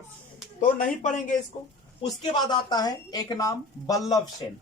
तो नहीं पढ़ेंगे इसको। उसके बाद आता है एक नाम बल्लभ सेन।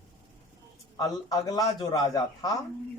अगला जो राजा था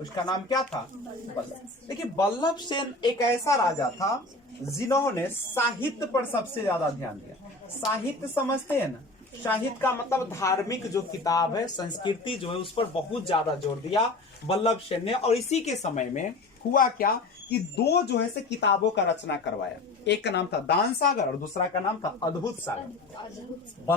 उसका नाम क्या था? बल्लभ। देखिए, बल्लभ सेन एक ऐसा राजा था जिन्होंने साहित्य पर सबसे ज्यादा ध्यान दिया। साहित्य समझते हैं ना? साहित्य का मतलब धार्मिक जो किताब है, संस्कृति जो है, उस पर बहुत ज्यादा जोर दिया बल्लभ सेन ने। और इसी के समय में हुआ क्या कि दो जो है से किताबों का रचना करवाया। एक का नाम था दान सागर और दूसरा का नाम था अद्भुत सागर।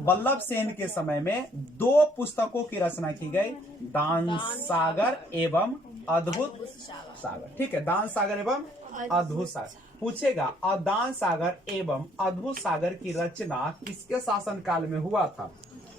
बल्लभ सेन के समय में दो पुस्तकों की रचना की गई, दान सागर एवं अद्भुत सागर। ठीक है, दान सागर एवं अद्भुत सागर। पूछेगा, दान सागर एवं अद्भुत सागर की रचना किसके शासन काल में हुआ था?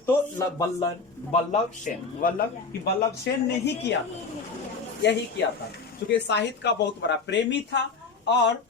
तो बल्लभ सेन ने ही किया था, यही किया था। क्योंकि साहित्य का बहुत बड़ा प्रेमी था और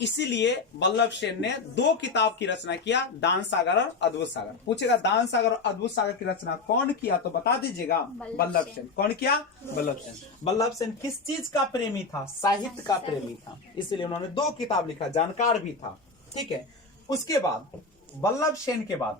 इसीलिए बल्लभ सेन ने दो किताब की रचना किया, दान सागर और अद्भुत सागर। पूछेगा दान सागर और अद्भुत सागर की रचना कौन किया? तो बता दीजिएगा, बल्लभ सेन। कौन किया? बल्लभ सेन। बल्लभ सेन किस चीज का प्रेमी था? साहित्य का प्रेमी था, इसलिए उन्होंने दो किताब लिखा, जानकार भी था। ठीक है। उसके बाद बल्लभ सेन के बाद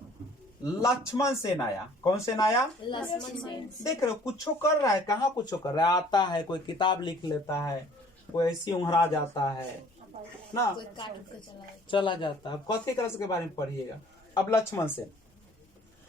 लक्ष्मण सेन आया। कौन सेन आया? देख रहे हो, कुछ कर रहा है, कहाँ कुछ कर रहा है, आता है कोई किताब लिख लेता है, कोई ऐसी उंघरा जाता है ना, चला जाता है। कौथे क्लास के बारे में पढ़िएगा। अब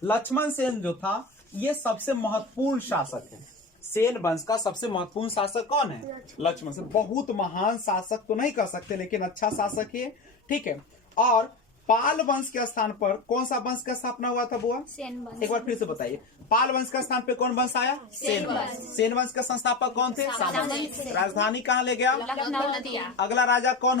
लक्ष्मण सेन जो था, ये सबसे महत्वपूर्ण शासक है। सेन वंश का सबसे महत्वपूर्ण शासक कौन है? लक्ष्मण सेन। बहुत महान शासक तो नहीं कह सकते, लेकिन अच्छा शासक है। ठीक है। और पाल वंश के स्थान पर कौन सा वंश का स्थापना हुआ था बुआ? सेन वंश। एक बार फिर से बताइए, पाल वंश का स्थान पे कौन वंश आया? सेन वंश। सेन वंश का संस्थापक कौन थे? सामंत। राजधानी कहाँ ले गया? लखनऊ। अगला राजा कौन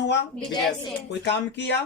हुआ? विजय सेन। कोई काम किया?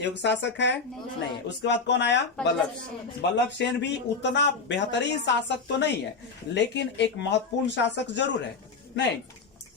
योग शासक है? नहीं। उसके बाद कौन आया? बल्लभ सेन भी उतना बेहतरीन शासक तो नहीं है, लेकिन एक महत्वपूर्ण शासक जरूर है। नहीं,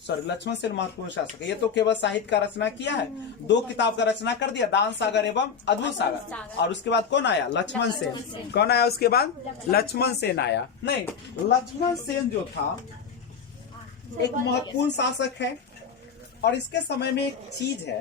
सॉरी, लक्ष्मण सेन महत्वपूर्ण शासक है। ये तो केवल साहित्य का रचना किया है, दो किताब का रचना कर दिया, दान सागर एवं अद्भुत सागर। और उसके बाद कौन आया? लक्ष्मण सेन। कौन आया उसके बाद? लक्ष्मण सेन आया। नहीं, लक्ष्मण सेन जो था एक महत्वपूर्ण शासक है। और इसके समय में एक चीज है,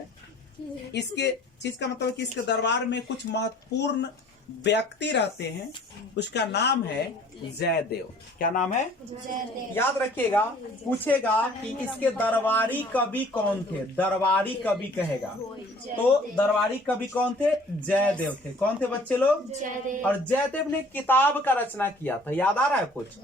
इसके चीज का मतलब कि इसके दरबार में कुछ महत्वपूर्ण व्यक्ति रहते हैं, उसका नाम है जयदेव। क्या नाम है? जयदेव। याद रखिएगा, पूछेगा कि इसके दरबारी कवि कौन थे? दरबारी कवि कहेगा तो दरबारी कवि कौन थे? जयदेव थे। कौन थे बच्चे लोग? जयदेव। और जयदेव ने किताब का रचना किया था, याद आ रहा है कुछ?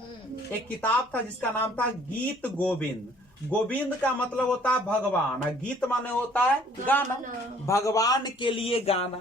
एक किताब था जिसका नाम था गीत गोविंद। गोविंद का मतलब होता है भगवान, और गीत माने होता है गाना। भगवान के लिए गाना,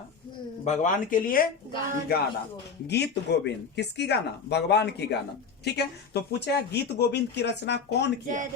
भगवान के लिए गाना। गीत गोविंद किसकी गाना? भगवान की गाना। ठीक है। तो पूछा गीत गोविंद की रचना कौन किया?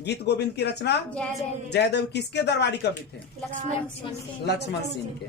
गीत गोविंद की रचना जयदेव। किसके दरबारी कवि थे? लक्ष्मण सिंह के।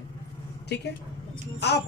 ठीक है। अब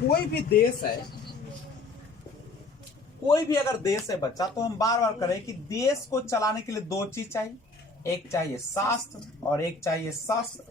कोई भी देश है, कोई भी अगर देश है बच्चा, तो हम बार बार करें कि देश को चलाने के लिए दो चीज चाहिए, एक चाहिए शास्त्र और एक चाहिए शस्त्र।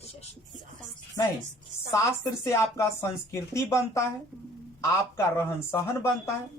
नहीं, शास्त्र से आपका संस्कृति बनता है, आपका रहन सहन बनता है,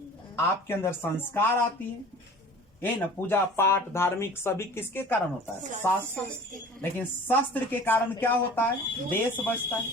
आपके अंदर संस्कार आती है, ये ना पूजा पाठ धार्मिक सभी किसके कारण होता है? शास्त्र। लेकिन शस्त्र के कारण क्या होता है? देश बचता है।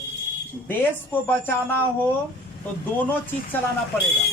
देश को बचाना हो तो दोनों चीज चलाना पड़ेगा,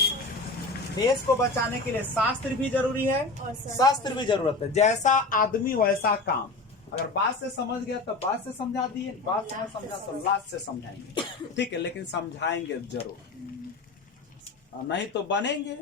देश को बचाने के लिए शास्त्र भी जरूरी है, शस्त्र भी जरूरत है। जैसा आदमी वैसा काम। अगर बात से समझ गया तो बात से समझा दिए, बात से समझा तो लास्ट से समझाएंगे, ठीक है, लेकिन समझाएंगे जरूर, नहीं तो बनेंगे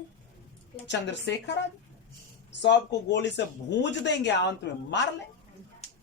चंद्रशेखर आज, सबको गोली से भूंज देंगे, अंत में मार ले।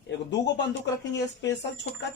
एक दूगो बंदूक रखेंगे स्पेशल, छोटका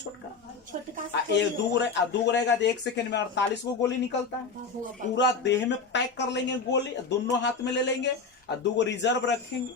एक दूगो रहेगा, 1 सेकंड में 48 को गोली निकलता है, पूरा देह में पैक कर लेंगे गोली, दोनों हाथ में ले लेंगे, और दूगो रिजर्व रखेंगे,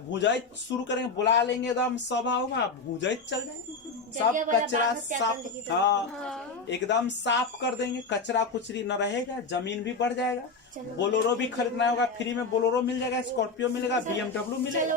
भुजाई शुरू करेंगे, बुला लेंगे, एकदम सभा होगा, भुजाई चल जाएंगे, सब कचरा साफ, हाँ एकदम साफ कर देंगे, कचरा कुचरी न रहेगा, जमीन भी बढ़ जाएगा, बोलोरो भी खरीदना होगा, फ्री में बोलोरो मिल जाएगा, स्कॉर्पियो मिलेगा, BMW मिलेगा,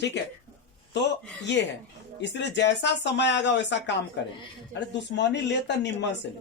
ठीक है। तो ये है, इसलिए जैसा समय आएगा वैसा काम करें। अरे दुश्मनी लेता निम्न से ले,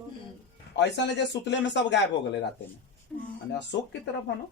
ऐसा ले सुतले में सब गायब हो गए राते में, अशोक की तरफ बनो,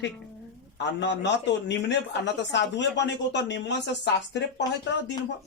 ठीक है। न तो निम्ने न तो साधुए बने को, तो निम्न से शास्त्रे पढ़े रहो दिन भर,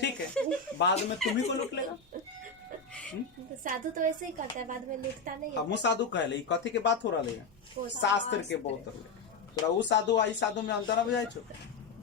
ठीक है, बाद में तुम्ही को लूट लेगा। तो साधु तो ऐसे ही करता है, बाद में लूटता नहीं है। हम साधु कहले, कथी के बात हो रहा है, शास्त्र के बहुत तोरा वो साधु आई साधु में अंतर न बुझाई छो।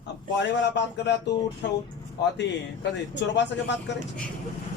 हम पढ़े वाला बात कर रहा, तू उठो अथी कभी चोरबा से के बात करे,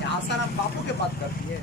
आसाराम बापू के बात करती है,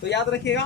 तो याद रखिएगा।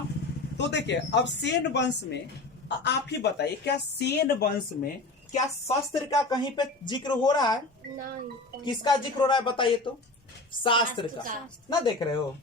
तो देखिए अब सेन वंश में आप ही बताइए, क्या सेन वंश में क्या शस्त्र का कहीं पे जिक्र हो रहा है? नहीं। किसका जिक्र हो रहा है बताइए तो? शास्त्र का ना देख रहे हो?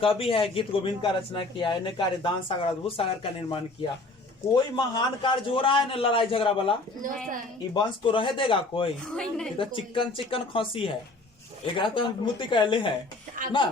कवि है, गीत गोविंद का रचना किया है, ने कार्यदान सागर अद्भुत सागर का निर्माण किया, कोई महान कार्य हो रहा है ना लड़ाई झगड़ा वाला, ये वंश को रह देगा कोई? ये तो चिकन खसी है, एक तो मूर्ति कहले है ना।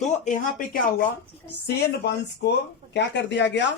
तो यहाँ पे क्या हुआ, सेन वंश को क्या कर दिया गया,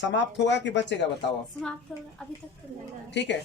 समाप्त होगा कि बचेगा बताओ? समाप्त होगा, अभी तक तो नहीं। ठीक है,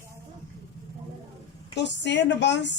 तो सेन वंश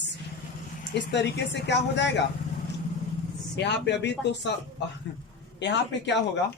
इस तरीके से क्या हो जाएगा, यहाँ पे अभी तो यहाँ पे क्या होगा,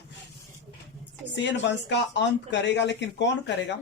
सेन वंश का अंत करेगा, लेकिन कौन करेगा?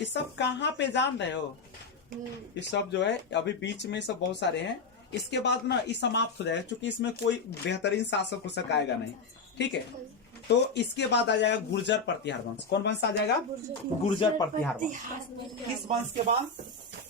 ये सब कहाँ पे जान रहे हो, ये सब जो है अभी बीच में सब बहुत सारे हैं, इसके बाद ना ये समाप्त हो जाएगा, क्योंकि इसमें कोई बेहतरीन शासक हो सकाएगा नहीं, ठीक है। तो इसके बाद आ जाएगा गुर्जर प्रतिहार वंश। कौन वंश आ जाएगा? गुर्जर प्रतिहार वंश। किस वंश के बाद?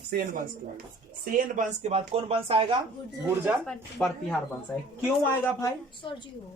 सेन वंश के बाद। सेन वंश के बाद कौन वंश आएगा? गुर्जर प्रतिहार वंश आएगा। क्यों आएगा भाई,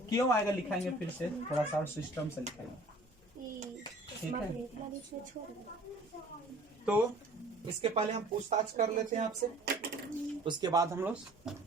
क्यों आएगा लिखाएंगे फिर से, थोड़ा सा सिस्टम से लिखाएंगे, ठीक है। तो इसके पहले हम पूछताछ कर लेते हैं आपसे, उसके बाद हम लोग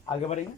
आगे बढ़ेंगे।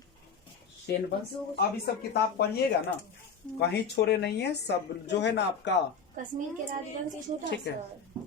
सेन वंश, अब ये सब किताब पढ़िएगा ना, कहीं छोड़े नहीं है, सब जो है ना आपका कश्मीर के राजवंश छोटा, ठीक है,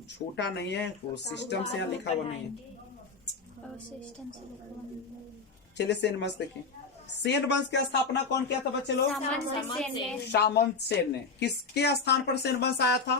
छोटा नहीं है, वो सिस्टम से यहाँ लिखा हुआ नहीं है। चलिए सेन वंश देखिए। सेन वंश की स्थापना कौन किया था बच्चे लोग? सामंत सेन ने। किसके स्थान पर सेन वंश आया था?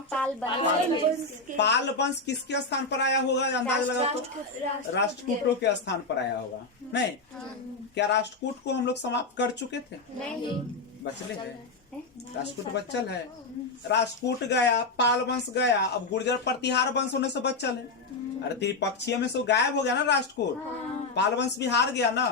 पाल वंश किसके स्थान पर आया होगा, अंदाज लगा तो? राष्ट्रकूटों के स्थान पर आया होगा। नहीं, क्या राष्ट्रकूट को हम लोग समाप्त कर चुके थे? नहीं, बचले है, राष्ट्रकूट बच्चल है, राष्ट्रकूट गया, पाल वंश गया, अब गुर्जर प्रतिहार वंश होने से बच्चल है। अरे त्रिपक्षीय में से गायब हो गया ना राष्ट्रकूट, पाल वंश भी हार गया ना,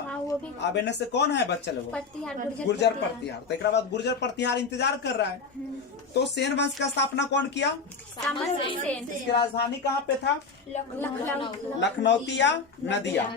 अब इनमें से कौन है बच्चल? गुर्जर प्रतिहार। तो एक बाद गुर्जर प्रतिहार इंतजार कर रहा है। तो सेन वंश का स्थापना कौन किया? इसकी राजधानी कहाँ पे था? लखनौती या नदिया,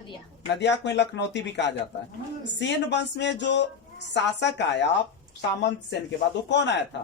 नदिया को लखनौती भी कहा जाता है। सेन वंश में जो शासक आया सामंत सेन के बाद, वो कौन आया था?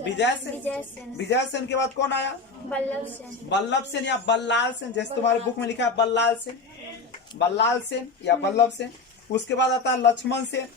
विजय सेन। विजय सेन के बाद कौन आया? बल्लभ सेन या बल्लाल सेन, जैसे तुम्हारे बुक में लिखा है बल्लाल सेन, बल्लाल सेन या बल्लभ सेन। उसके बाद आता है लक्ष्मण सेन,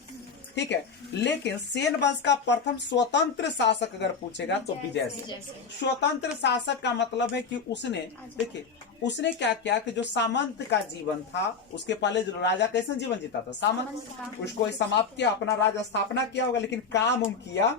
ठीक है। लेकिन सेन वंश का प्रथम स्वतंत्र शासक अगर पूछेगा तो विजय सेन। स्वतंत्र शासक का मतलब है कि उसने, देखिए उसने क्या किया कि जो सामंत का जीवन था, उसके पहले जो राजा कैसे जीवन जीता था सामंत, उसको समाप्त किया, अपना राज स्थापना किया होगा, लेकिन काम किया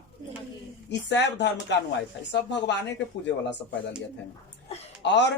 ईसाई धर्म का अनुयायी था, सब भगवान के पूजे वाला सब पैदा लिया था। और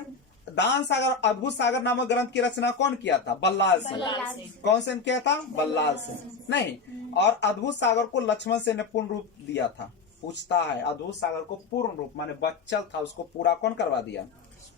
दान सागर अद्भुत सागर नामक ग्रंथ की रचना कौन किया था? बल्लाल सेन। कौन सेन किया था? बल्लाल सेन। नहीं, और अद्भुत सागर को लक्ष्मण सेन ने पूर्ण रूप दिया था। पूछता है अद्भुत सागर को पूर्ण रूप माने बच्चल था, उसको पूरा कौन करवा दिया?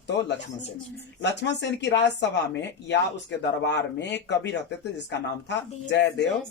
तो लक्ष्मण सेन। लक्ष्मण सेन की राज्यसभा में या उसके दरबार में एक कवि रहते थे जिसका नाम था जयदेव।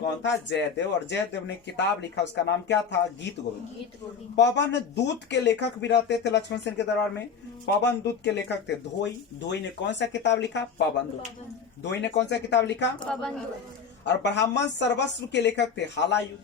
कौन था? जयदेव। और जयदेव ने किताब लिखा, उसका नाम क्या था? गीत गोविंद। पवन दूत के लेखक भी रहते थे लक्ष्मण सेन के दरबार में। पवन दूत के लेखक थे धोई। धोई ने कौन सा किताब लिखा? पवन दूत। धोई ने कौन सा किताब लिखा? और ब्राह्मण सर्वस्व के लेखक थे हालायुध।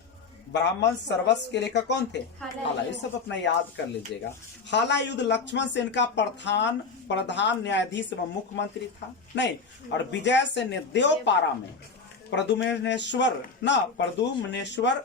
ब्राह्मण सर्वस्व के लेखक कौन थे? हालायुध। सब अपना याद कर लीजिएगा। हालायुध लक्ष्मण सेन का प्रधान न्यायाधीश एवं मुख्यमंत्री था। नहीं, और विजय सेन ने देवपारा में प्रदुम्नेश्वर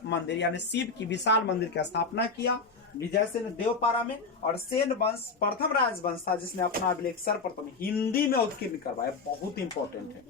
मंदिर यानी शिव की विशाल मंदिर की स्थापना किया। विजय सेन ने देवपारा में। और सेन वंश प्रथम राजवंश था जिसने अपना अभिलेख सर्वप्रथम हिंदी में उत्कीर्ण करवाया। बहुत इंपॉर्टेंट है,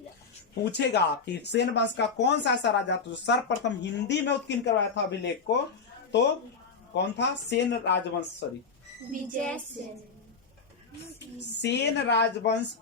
पूछेगा कि सेन वंश का कौन सा ऐसा राजा था जो सर्वप्रथम हिंदी में उत्कीर्ण करवाया था अभिलेख को, तो कौन था? सेन राजवंश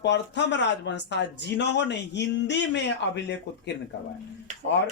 प्रथम राजवंश था जिन्होंने हिंदी में अभिलेख उत्कीर्ण करवाया। और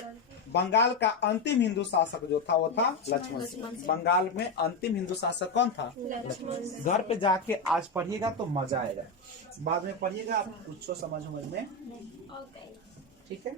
बंगाल का अंतिम हिंदू शासक जो था वो था लक्ष्मण सेन। बंगाल में अंतिम हिंदू शासक कौन था? लक्ष्मण। घर पे जाके आज पढ़िएगा तो मजा आएगा, बाद में पढ़िएगा आप कुछ समझ में। ठीक है,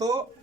तो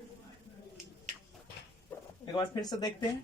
एक बार फिर से देखते हैं।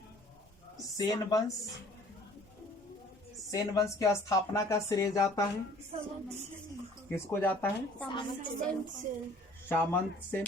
सेन वंश की स्थापना का श्रेय जाता है किसको जाता है? सामंत सेन।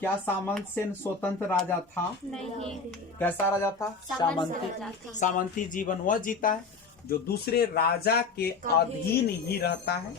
क्या सामंत सेन स्वतंत्र राजा था? नहीं। कैसा राजा था? सामंती। सामंती जीवन वह जीता है जो दूसरे राजा के अधीन ही रहता है,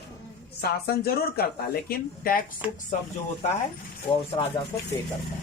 शासन जरूर करता है लेकिन टैक्स सब जो होता है वह उस राजा को पे करता है।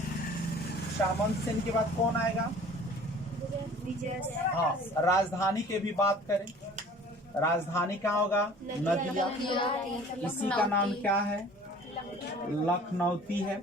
सामंत सेन के बाद कौन आएगा? हाँ, राजधानी के भी बात करें, राजधानी कहाँ होगा? नदिया। इसी का नाम क्या है? लखनऊती है।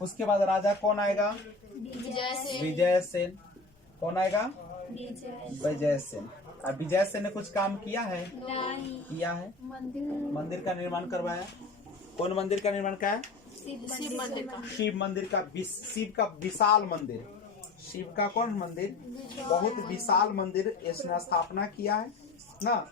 उसके बाद राजा कौन आएगा? विजय सेन। कौन आएगा? विजय सेन। अब विजय सेन ने कुछ काम किया है? किया है, मंदिर का निर्माण करवाया। कौन मंदिर का निर्माण किया है? शिव मंदिर का। शिव का विशाल मंदिर। शिव का कौन मंदिर? बहुत विशाल मंदिर इसने स्थापना किया है ना।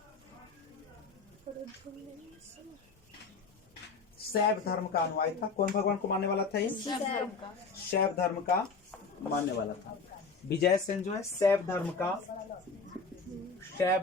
शैव धर्म का अनुयायी था। कौन भगवान को मानने वाला था? ये शैव धर्म का मानने वाला था। विजय सेन जो है शैव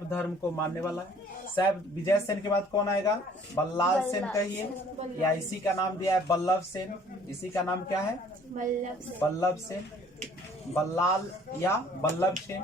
धर्म को मानने वाला है। विजय सेन के बाद कौन आएगा? बल्लाल सेन कहिए, या इसी का नाम दिया है बल्लभ सेन। इसी का नाम क्या है? बल्लभ सेन। बल्लाल या बल्लभ सेन।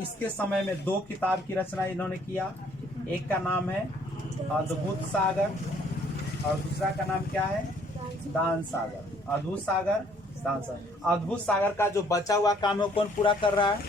इसके समय में 2 किताब की रचना इन्होंने किया। एक का नाम है अद्भुत सागर और दूसरा का नाम क्या है? दान सागर। अद्भुत सागर, दान सागर। अद्भुत सागर का जो बचा हुआ काम है कौन पूरा कर रहा है?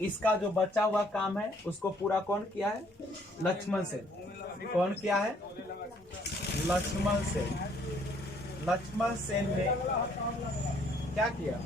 इसका जो बचा हुआ काम है उसको पूरा कौन किया है? लक्ष्मण सेन। कौन किया है? लक्ष्मण सेन। लक्ष्मण सेन ने क्या किया?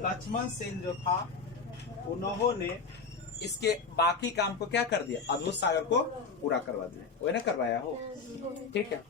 लक्ष्मण सेन जो था उन्होंने इसके बाकी काम को क्या कर दिया? अद्भुत सागर को पूरा करवा दिया। वो ना करवाया हो, ठीक है।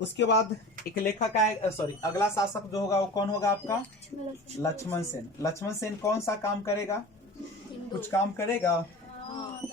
उसके बाद एक लेखक आए, सॉरी, अगला शासक जो होगा वो कौन होगा आपका? लक्ष्मण सेन। लक्ष्मण सेन कौन सा काम करेगा? कुछ काम करेगा।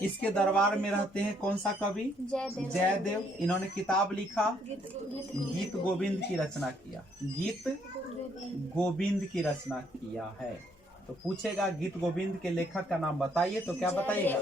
इसके दरबार में रहते हैं कौन सा कवि? जयदेव। इन्होंने किताब लिखा, गीत गोविंद की रचना किया। गीत गोविंद की रचना किया है। तो पूछेगा गीत गोविंद के लेखक का नाम बताइए, तो क्या बताइएगा?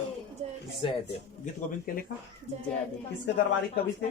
जयदेव। गीत गोविंद के लेखक जयदेव। किसके दरबारी कवि थे?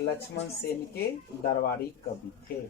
लक्ष्मण सेन के दरबारी कवि थे,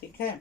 ठीक है।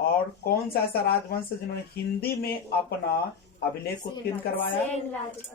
और कौन सा ऐसा राजवंश जिन्होंने हिंदी में अपना अभिलेख उत्कीर्ण करवाया?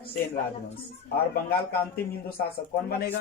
सेन राजवंश। और बंगाल का अंतिम हिंदू शासक कौन बनेगा?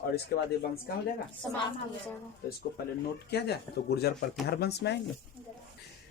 और इसके बाद ये वंश क्या हो जाएगा? तो इसको पहले नोट किया जाए। तो गुर्जर प्रतिहार वंश में आएंगे।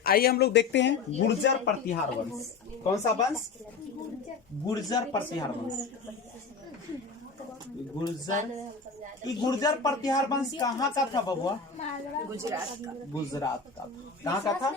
आइए हम लोग देखते हैं गुर्जर प्रतिहार वंश। कौन सा वंश? गुर्जर प्रतिहार वंश। गुर्जर प्रतिहार वंश कहाँ का था बबुआ? गुजरात का। कहाँ का था?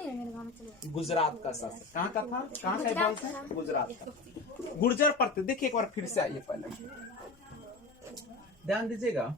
गुजरात का शासक। कहाँ का था? कहाँ का वंश है? गुजरात का। गुर्जर प्रति देखिए एक बार फिर से आइए, पहले ध्यान दीजिएगा।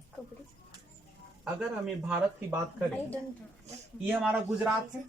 अगर हमें भारत की बात करें, ये हमारा गुजरात है।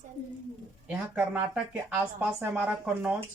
यहाँ कर्नाटक के आसपास है हमारा कन्नौज,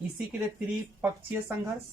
इसी के लिए त्रिपक्षीय संघर्ष।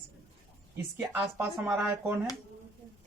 इसके आसपास हमारा है कौन है,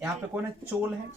यहाँ पे कौन है, चोल है।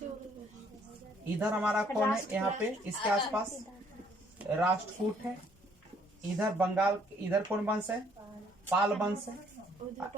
इधर हमारा कौन है, यहाँ पे इसके आसपास राष्ट्रकूट है। इधर बंगाल, इधर कौन वंश है, पाल वंश है।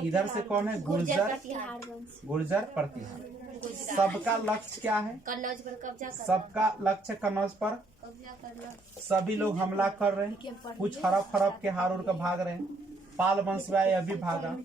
इधर से कौन है, गुर्जर प्रतिहार। सबका लक्ष्य क्या है, कन्नौज पर कब्जा करना। सबका लक्ष्य कन्नौज पर कब्जा करना। सभी लोग हमला कर रहे हैं। कुछ हड़प हड़प के हार उड़ के भाग रहे हैं। पाल वंश आया, यह भी भागा।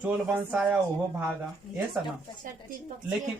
चोल वंश आया, वो भागा। ये सब ना, लेकिन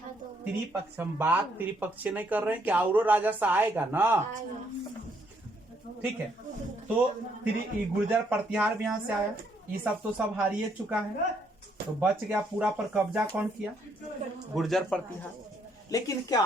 त्रिपक्ष, हम बात त्रिपक्षीय नहीं कर रहे हैं कि और राजा सा आएगा ना, ठीक है। तो गुर्जर प्रतिहार भी यहाँ से आया। ये सब तो सब हारिए चुका है, तो बच गया पूरा पर कब्जा कौन किया, गुर्जर प्रतिहार। लेकिन क्या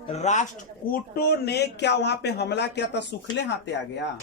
राष्ट्रकूटों ने क्या वहां पे हमला किया था, सुखले हाथे आ गया?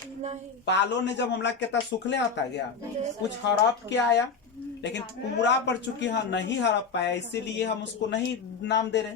पालों ने जब हमला किया था सुखले हाथ आ गया? कुछ हड़प के आया, लेकिन पूरा पर चुके हाँ नहीं हड़प पाया, इसीलिए हम उसको नहीं नाम दे रहे।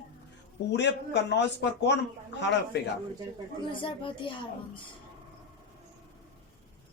पूरे कन्नौज पर कौन हड़पेगा,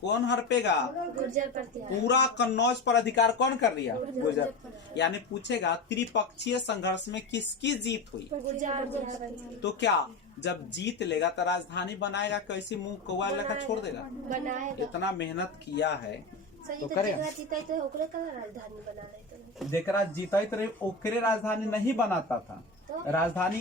कौन हड़पेगा, गुर्जर प्रतिहार। पूरा कन्नौज पर अधिकार कौन कर लिया, गुर्जर। यानी पूछेगा त्रिपक्षीय संघर्ष में किसकी जीत हुई, गुर्जर। तो क्या जब जीत लेगा तो राजधानी बनाएगा, कैसे मुंह कौवा लेकर छोड़ देगा? बनाएगा। इतना मेहनत किया है सही, तो तो करेगा। जेकरा जीता तो ओकरे का राजधानी बना रहे थे। जेकरा जीता तो रहे ओकरे राजधानी नहीं बनाता था। राजधानी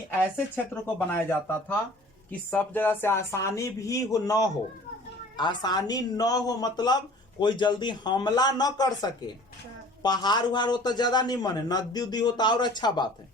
ऐसे क्षेत्र को बनाया जाता था कि सब जगह से आसानी भी हो न हो, आसानी न हो मतलब कोई जल्दी हमला न कर सके। पहाड़ उहाड़ हो तो ज्यादा नहीं माने, नदी उदी हो तो और अच्छा बात है,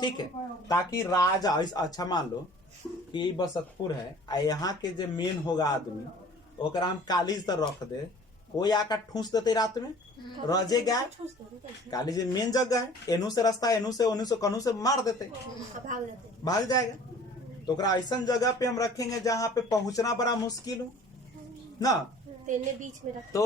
ठीक है। ताकि राजा, अच्छा मान लो कि बसतपुर है, यहाँ के जो मेन होगा आदमी, ओकरा हम कालीज तर रख दे, कोई आकर ठूस देते रात में, रजे गए। कालीज मेन जगह है, एनू से रास्ता, एनू से ओनू से कनू से मार देते, भाग जाएगा। तो ओकरा ऐसा जगह पे हम रखेंगे जहाँ पे पहुंचना बड़ा मुश्किल हो ना, बीच में तो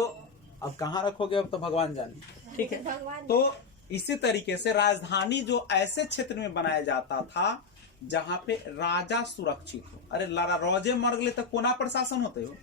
अब कहाँ रखोगे अब तो भगवान जाने, ठीक है। तो इसी तरीके से राजधानी जो ऐसे क्षेत्र में बनाया जाता था जहाँ पे राजा सुरक्षित हो। अरे रोजे मर गए तो कोना प्रशासन होते हो,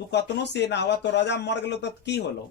तू कतनो से ना हुआ तो राजा मर गए तो की होलो,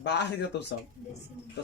भाग जतो सब। तो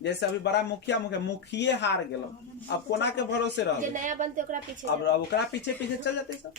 जैसे अभी बड़ा मुखिया हार गेलो, अब कोना के भरोसे रह, नया बनते ओकरा पीछे, अब ओकरा पीछे पीछे चल जाते सब,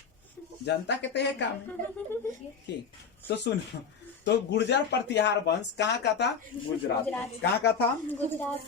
जनता के तय काम है। ठीक, तो सुनो, तो गुर्जर प्रतिहार वंश कहाँ का था, गुजरात। कहाँ का था, गुजरात।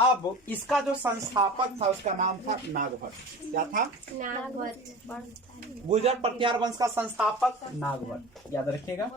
अब इसका जो संस्थापक था उसका नाम था नागभट्ट। क्या था, नागभट्ट। गुर्जर प्रतिहार वंश का संस्थापक नागभट्ट, याद रखिएगा।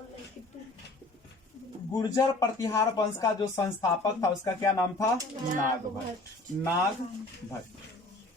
गुर्जर प्रतिहार वंश का जो संस्थापक था उसका क्या नाम था, नागभट्ट। नागभट्ट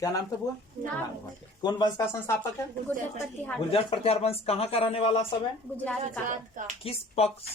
क्या नाम था बुआ, नागभट्ट। कौन वंश का संस्थापक है, गुर्जर प्रतिहार वंश। कहाँ का रहने वाला सब है, गुजरात का। किस पक्ष,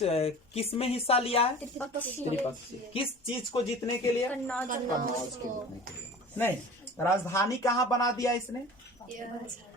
किस में हिस्सा लिया है, त्रिपक्षीय। किस चीज को जीतने के लिए, कन्नौज के जीतने के लिए। नहीं, राजधानी कहाँ बना दिया इसने,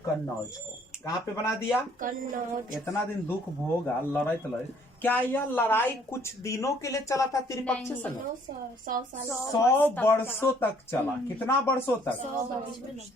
कन्नौज को। कहाँ पे बना दिया, कन्नौज। इतना दिन दुख भोगा, लड़ाई। क्या यह लड़ाई कुछ दिनों के लिए चला था त्रिपक्षीय संघर्ष? 100 वर्षों तक चला। कितना वर्षों तक,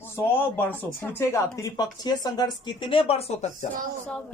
100 वर्षों। पूछेगा त्रिपक्षीय संघर्ष कितने वर्षों तक चला,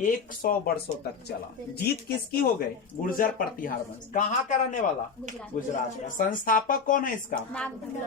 100 वर्षों तक चला। जीत किसकी हो गई, गुर्जर प्रतिहार वंश। कहाँ का रहने वाला, गुजरात का। संस्थापक कौन है इसका,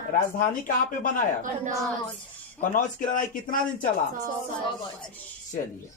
राजधानी कहाँ पे बनाया, कन्नौज की लड़ाई कितना दिन चला, 100 चलिए।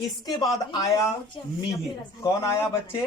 इसके बाद आया मिहिर। कौन आया बच्चे,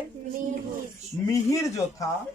मिहिर जो था,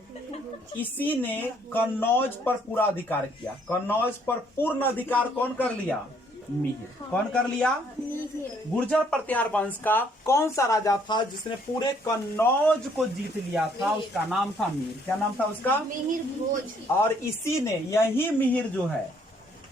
इसी ने कन्नौज पर पूरा अधिकार किया। कन्नौज पर पूर्ण अधिकार कौन कर लिया, मिहिर। कौन कर लिया, गुर्जर प्रतिहार वंश का कौन सा राजा था जिसने पूरे कन्नौज को जीत लिया था, उसका नाम था मिहिर। क्या नाम था उसका, मिहिर भोज। और इसी ने, यही मिहिर जो है,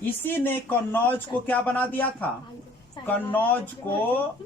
इसी ने कन्नौज को क्या बना दिया था, कन्नौज को।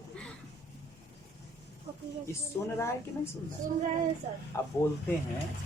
सुन रहा है कि नहीं सुन रहा है, सुन रहे हैं सर। अब बोलते हैं,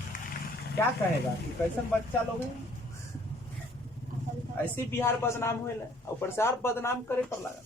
क्या कहेगा कि कैसे बच्चा लोग है, ऐसे बिहार बदनाम हुए, ऊपर से और बदनाम करे पर लगा।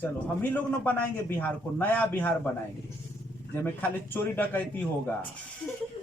चलो हम ही लोग न बनाएंगे बिहार को, नया बिहार बनाएंगे जिसमें खाली चोरी डकैती होगा,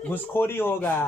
घुसखोरी होगा।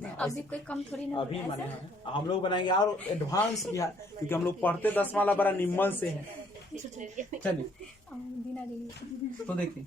अभी कोई कम थोड़ी ना, अभी माने हम लोग बनाएंगे और एडवांस बिहार, क्योंकि हम लोग पढ़ते 10 वाला बड़ा निम्न से है। चलिए दीना दीदी तो देखिए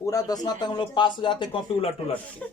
पूरा 10वां तक हम लोग पास हो जाते कॉपी उलट के।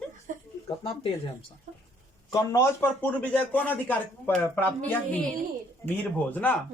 कितना तेज है हम सब। कन्नौज पर पूर्ण विजय कौन अधिकार प्राप्त किया? मिहिर भोज ना,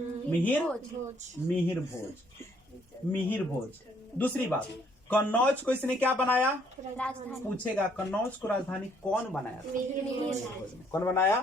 मिहिर भोज। दूसरी बात, कन्नौज को इसने क्या बनाया? पूछेगा कन्नौज को राजधानी कौन बनाया? कौन बनाया?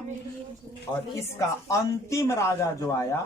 और इसका अंतिम राजा जो आया,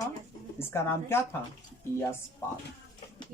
इसका नाम क्या था? यशपाल।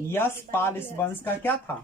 यशपाल इस वंश का क्या था?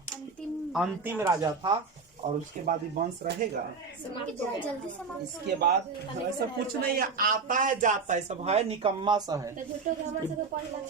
अंतिम राजा था। और उसके बाद ये वंश रहेगा। जल्दी समाप्त। इसके बाद ऐसा कुछ नहीं है, आता है जाता है, सब है निकम्मा सा है।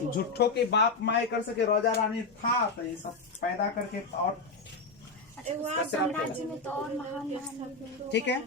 झूठो के बाप माए कर सके, राजा रानी था तो ये सब पैदा करके और साम्राज्य में तो और महान ठीक है।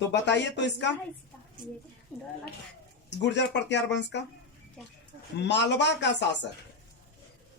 तो बताइए तो इसका गुर्जर प्रतिहार वंश का मालवा का शासक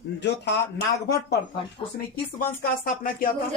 जो था नागभट्ट प्रथम, उसने किस वंश का स्थापना किया था?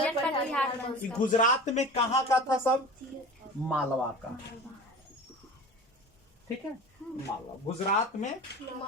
कि गुजरात में कहाँ का था? सब मालवा का। ठीक है, मालवा गुजरात में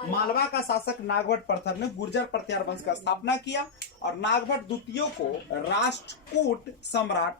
मालवा का शासक नागभट्ट प्रथम ने गुर्जर प्रतिहार वंश का स्थापना किया। और नागभट्ट द्वितीय को राष्ट्रकूट सम्राट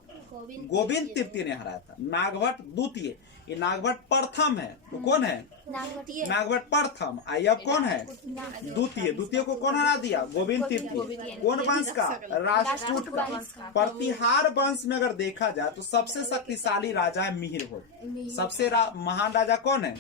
गोविंद तृतीय ने हराया था। नागभट्ट द्वितीय, ये नागभट्ट प्रथम है तो कौन है? नागभट्ट प्रथम। आई अब कौन है? द्वितीय। द्वितीय को कौन हरा दिया? गोविंद तृतीय। कौन वंश का? राष्ट्रकूट का। प्रतिहार वंश में अगर देखा जाए तो सबसे शक्तिशाली राजा है मिहिर भोज। सबसे महान राजा कौन है?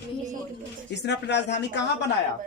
इसने अपनी राजधानी कहाँ बनाया?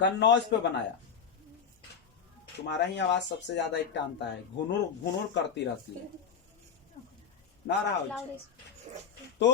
कन्नौज पे बनाया। तुम्हारा ही आवाज सबसे ज्यादा एक टानता है, घुनुर घुनुर करती रहती है ना राहुल। तो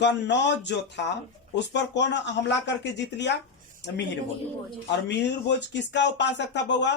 कन्नौज जो था उस पर कौन हमला करके जीत लिया? मिहिर भोज। और मिहिर भोज किसका उपासक था बउआ?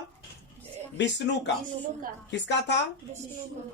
विष्णु का। किसका था?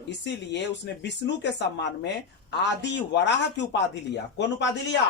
इसीलिए उसने विष्णु के सम्मान में आदि वराह की उपाधि लिया। कौन उपाधि लिया?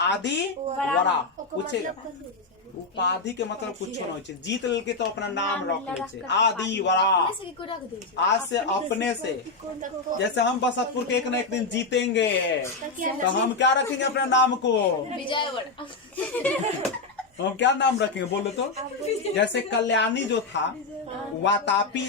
आदि वराह। पूछेगा उपाधि के मतलब कुछ नहीं चाहिए, जीत लेके तो अपना नाम रख ले। आदि वराह आज से अपने से, जैसे हम बसतपुर के एक न एक दिन जीतेंगे तो हम क्या रखेंगे अपने नाम को? हम क्या नाम रखेंगे बोलो तो? जैसे कल्याणी जो था, वातापी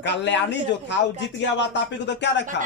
कल्याणी जो था वो जीत गया वातापी को, तो क्या रखा?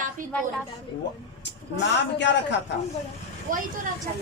नाम क्या रखा था? वही तो रखा था,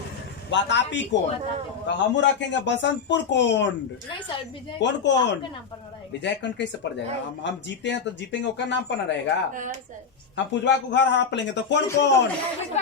वातापी कोंड। तो हम रखेंगे बसंतपुर कोंड। नहीं सर, विजय कौन कौन? नाम पर रहेगा। विजय कोंड कैसे पड़ जाएगा? हम जीते हैं तो जीतेंगे, उसका नाम पर न रहेगा। सर हम पुजवा को घर हड़प लेंगे तो कौन कौन?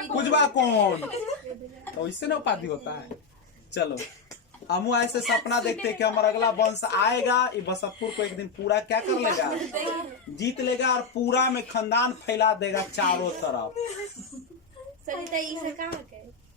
पुजवा कौन। तो इससे ना उपाधि होता है। चलो हम ऐसे सपना देखते कि हमारा अगला वंश आएगा, ये बसतपुर को एक दिन पूरा क्या कर लेगा? जीत लेगा और पूरा में खानदान फैला देगा चारों तरफ। सर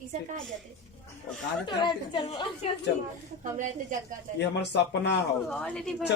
इसे कहाँ जाते? चलो हमरा तो जगह था, ये हमारा सपना हो। चल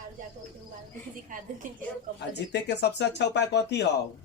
और जाकर दिखा देंगे। जीते के सबसे अच्छा उपाय कथी हो?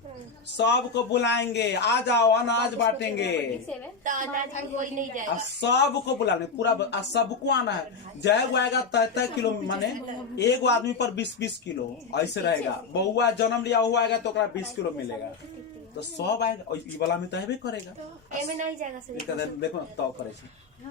सबको बुलाएंगे, आ जाओ अनाज बांटेंगे। तो अनाज की कोई नहीं जाएगा। सबको बुलाने पूरा, सबको आना है। जय को आएगा 33 किलो, माने एक आदमी पर 20-20 किलो ऐसे रहेगा। बहुआ जन्म लिया हुआ आएगा तो 20 किलो मिलेगा। तो सब आएगा और ई वाला में तो हेबे करेगा। एमे नहीं जाएगा सर। देखो ना तो करे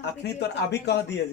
अखनी तो अभी कह दिए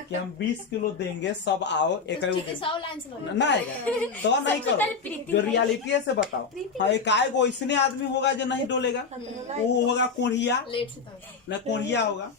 कि हम 20 किलो देंगे, सब आओ। एक 100 लाइन से ना आएगा तो नहीं करो, जो रियलिटी है से बताओ। हाँ एक आएगो इसने आदमी होगा जो नहीं डोलेगा, वो होगा कोढ़िया न कोढ़िया होगा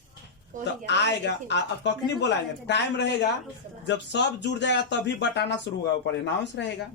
तो आएगा। कखनी बोलाएंगे? टाइम रहेगा जब सब जुड़ जाएगा तभी बटाना शुरू होगा। ऊपर अनाउंस रहेगा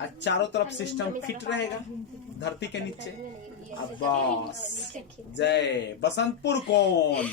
और चारों तरफ सिस्टम फिट रहेगा धरती के नीचे। अब बस जय बसंतपुर कौन।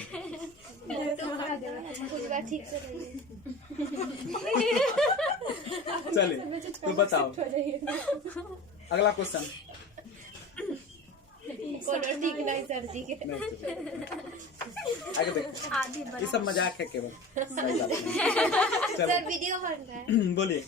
ठीक से चलिए तो बताओ अगला क्वेश्चन। ठीक नहीं सर जी के। आगे देखो, ये सब मजाक है केवल, सही बात नहीं। सर चलो वीडियो बन रहा है। बोलिए।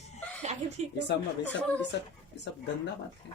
ये सब गंदा बात है।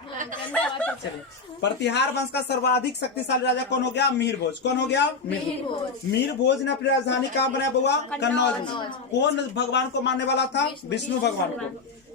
चलिए, प्रतिहार वंश का सर्वाधिक शक्तिशाली राजा कौन हो गया? मिहिर भोज। कौन हो गया? मिहिर भोज ने अपनी राजधानी कहाँ बनाया बउआ? कन्नौज। कौन भगवान को मानने वाला था? विष्णु भगवान को।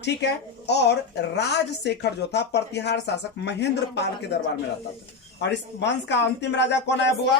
ठीक है। और राजशेखर जो था प्रतिहार शासक महेंद्र पाल के दरबार में रहता था। और इस वंश का अंतिम राजा कौन है बुआ?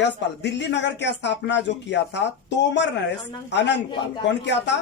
यशपाल। दिल्ली नगर की स्थापना जो किया था तोमर नरेश अनंगपाल। कौन किया था?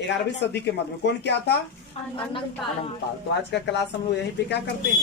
11वीं सदी के मध्य में कौन किया था? अनंगपाल। तो आज का क्लास हम लोग यहीं पे क्या करते हैं,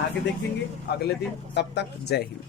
आगे देखेंगे अगले दिन। तब तक जय हिंद।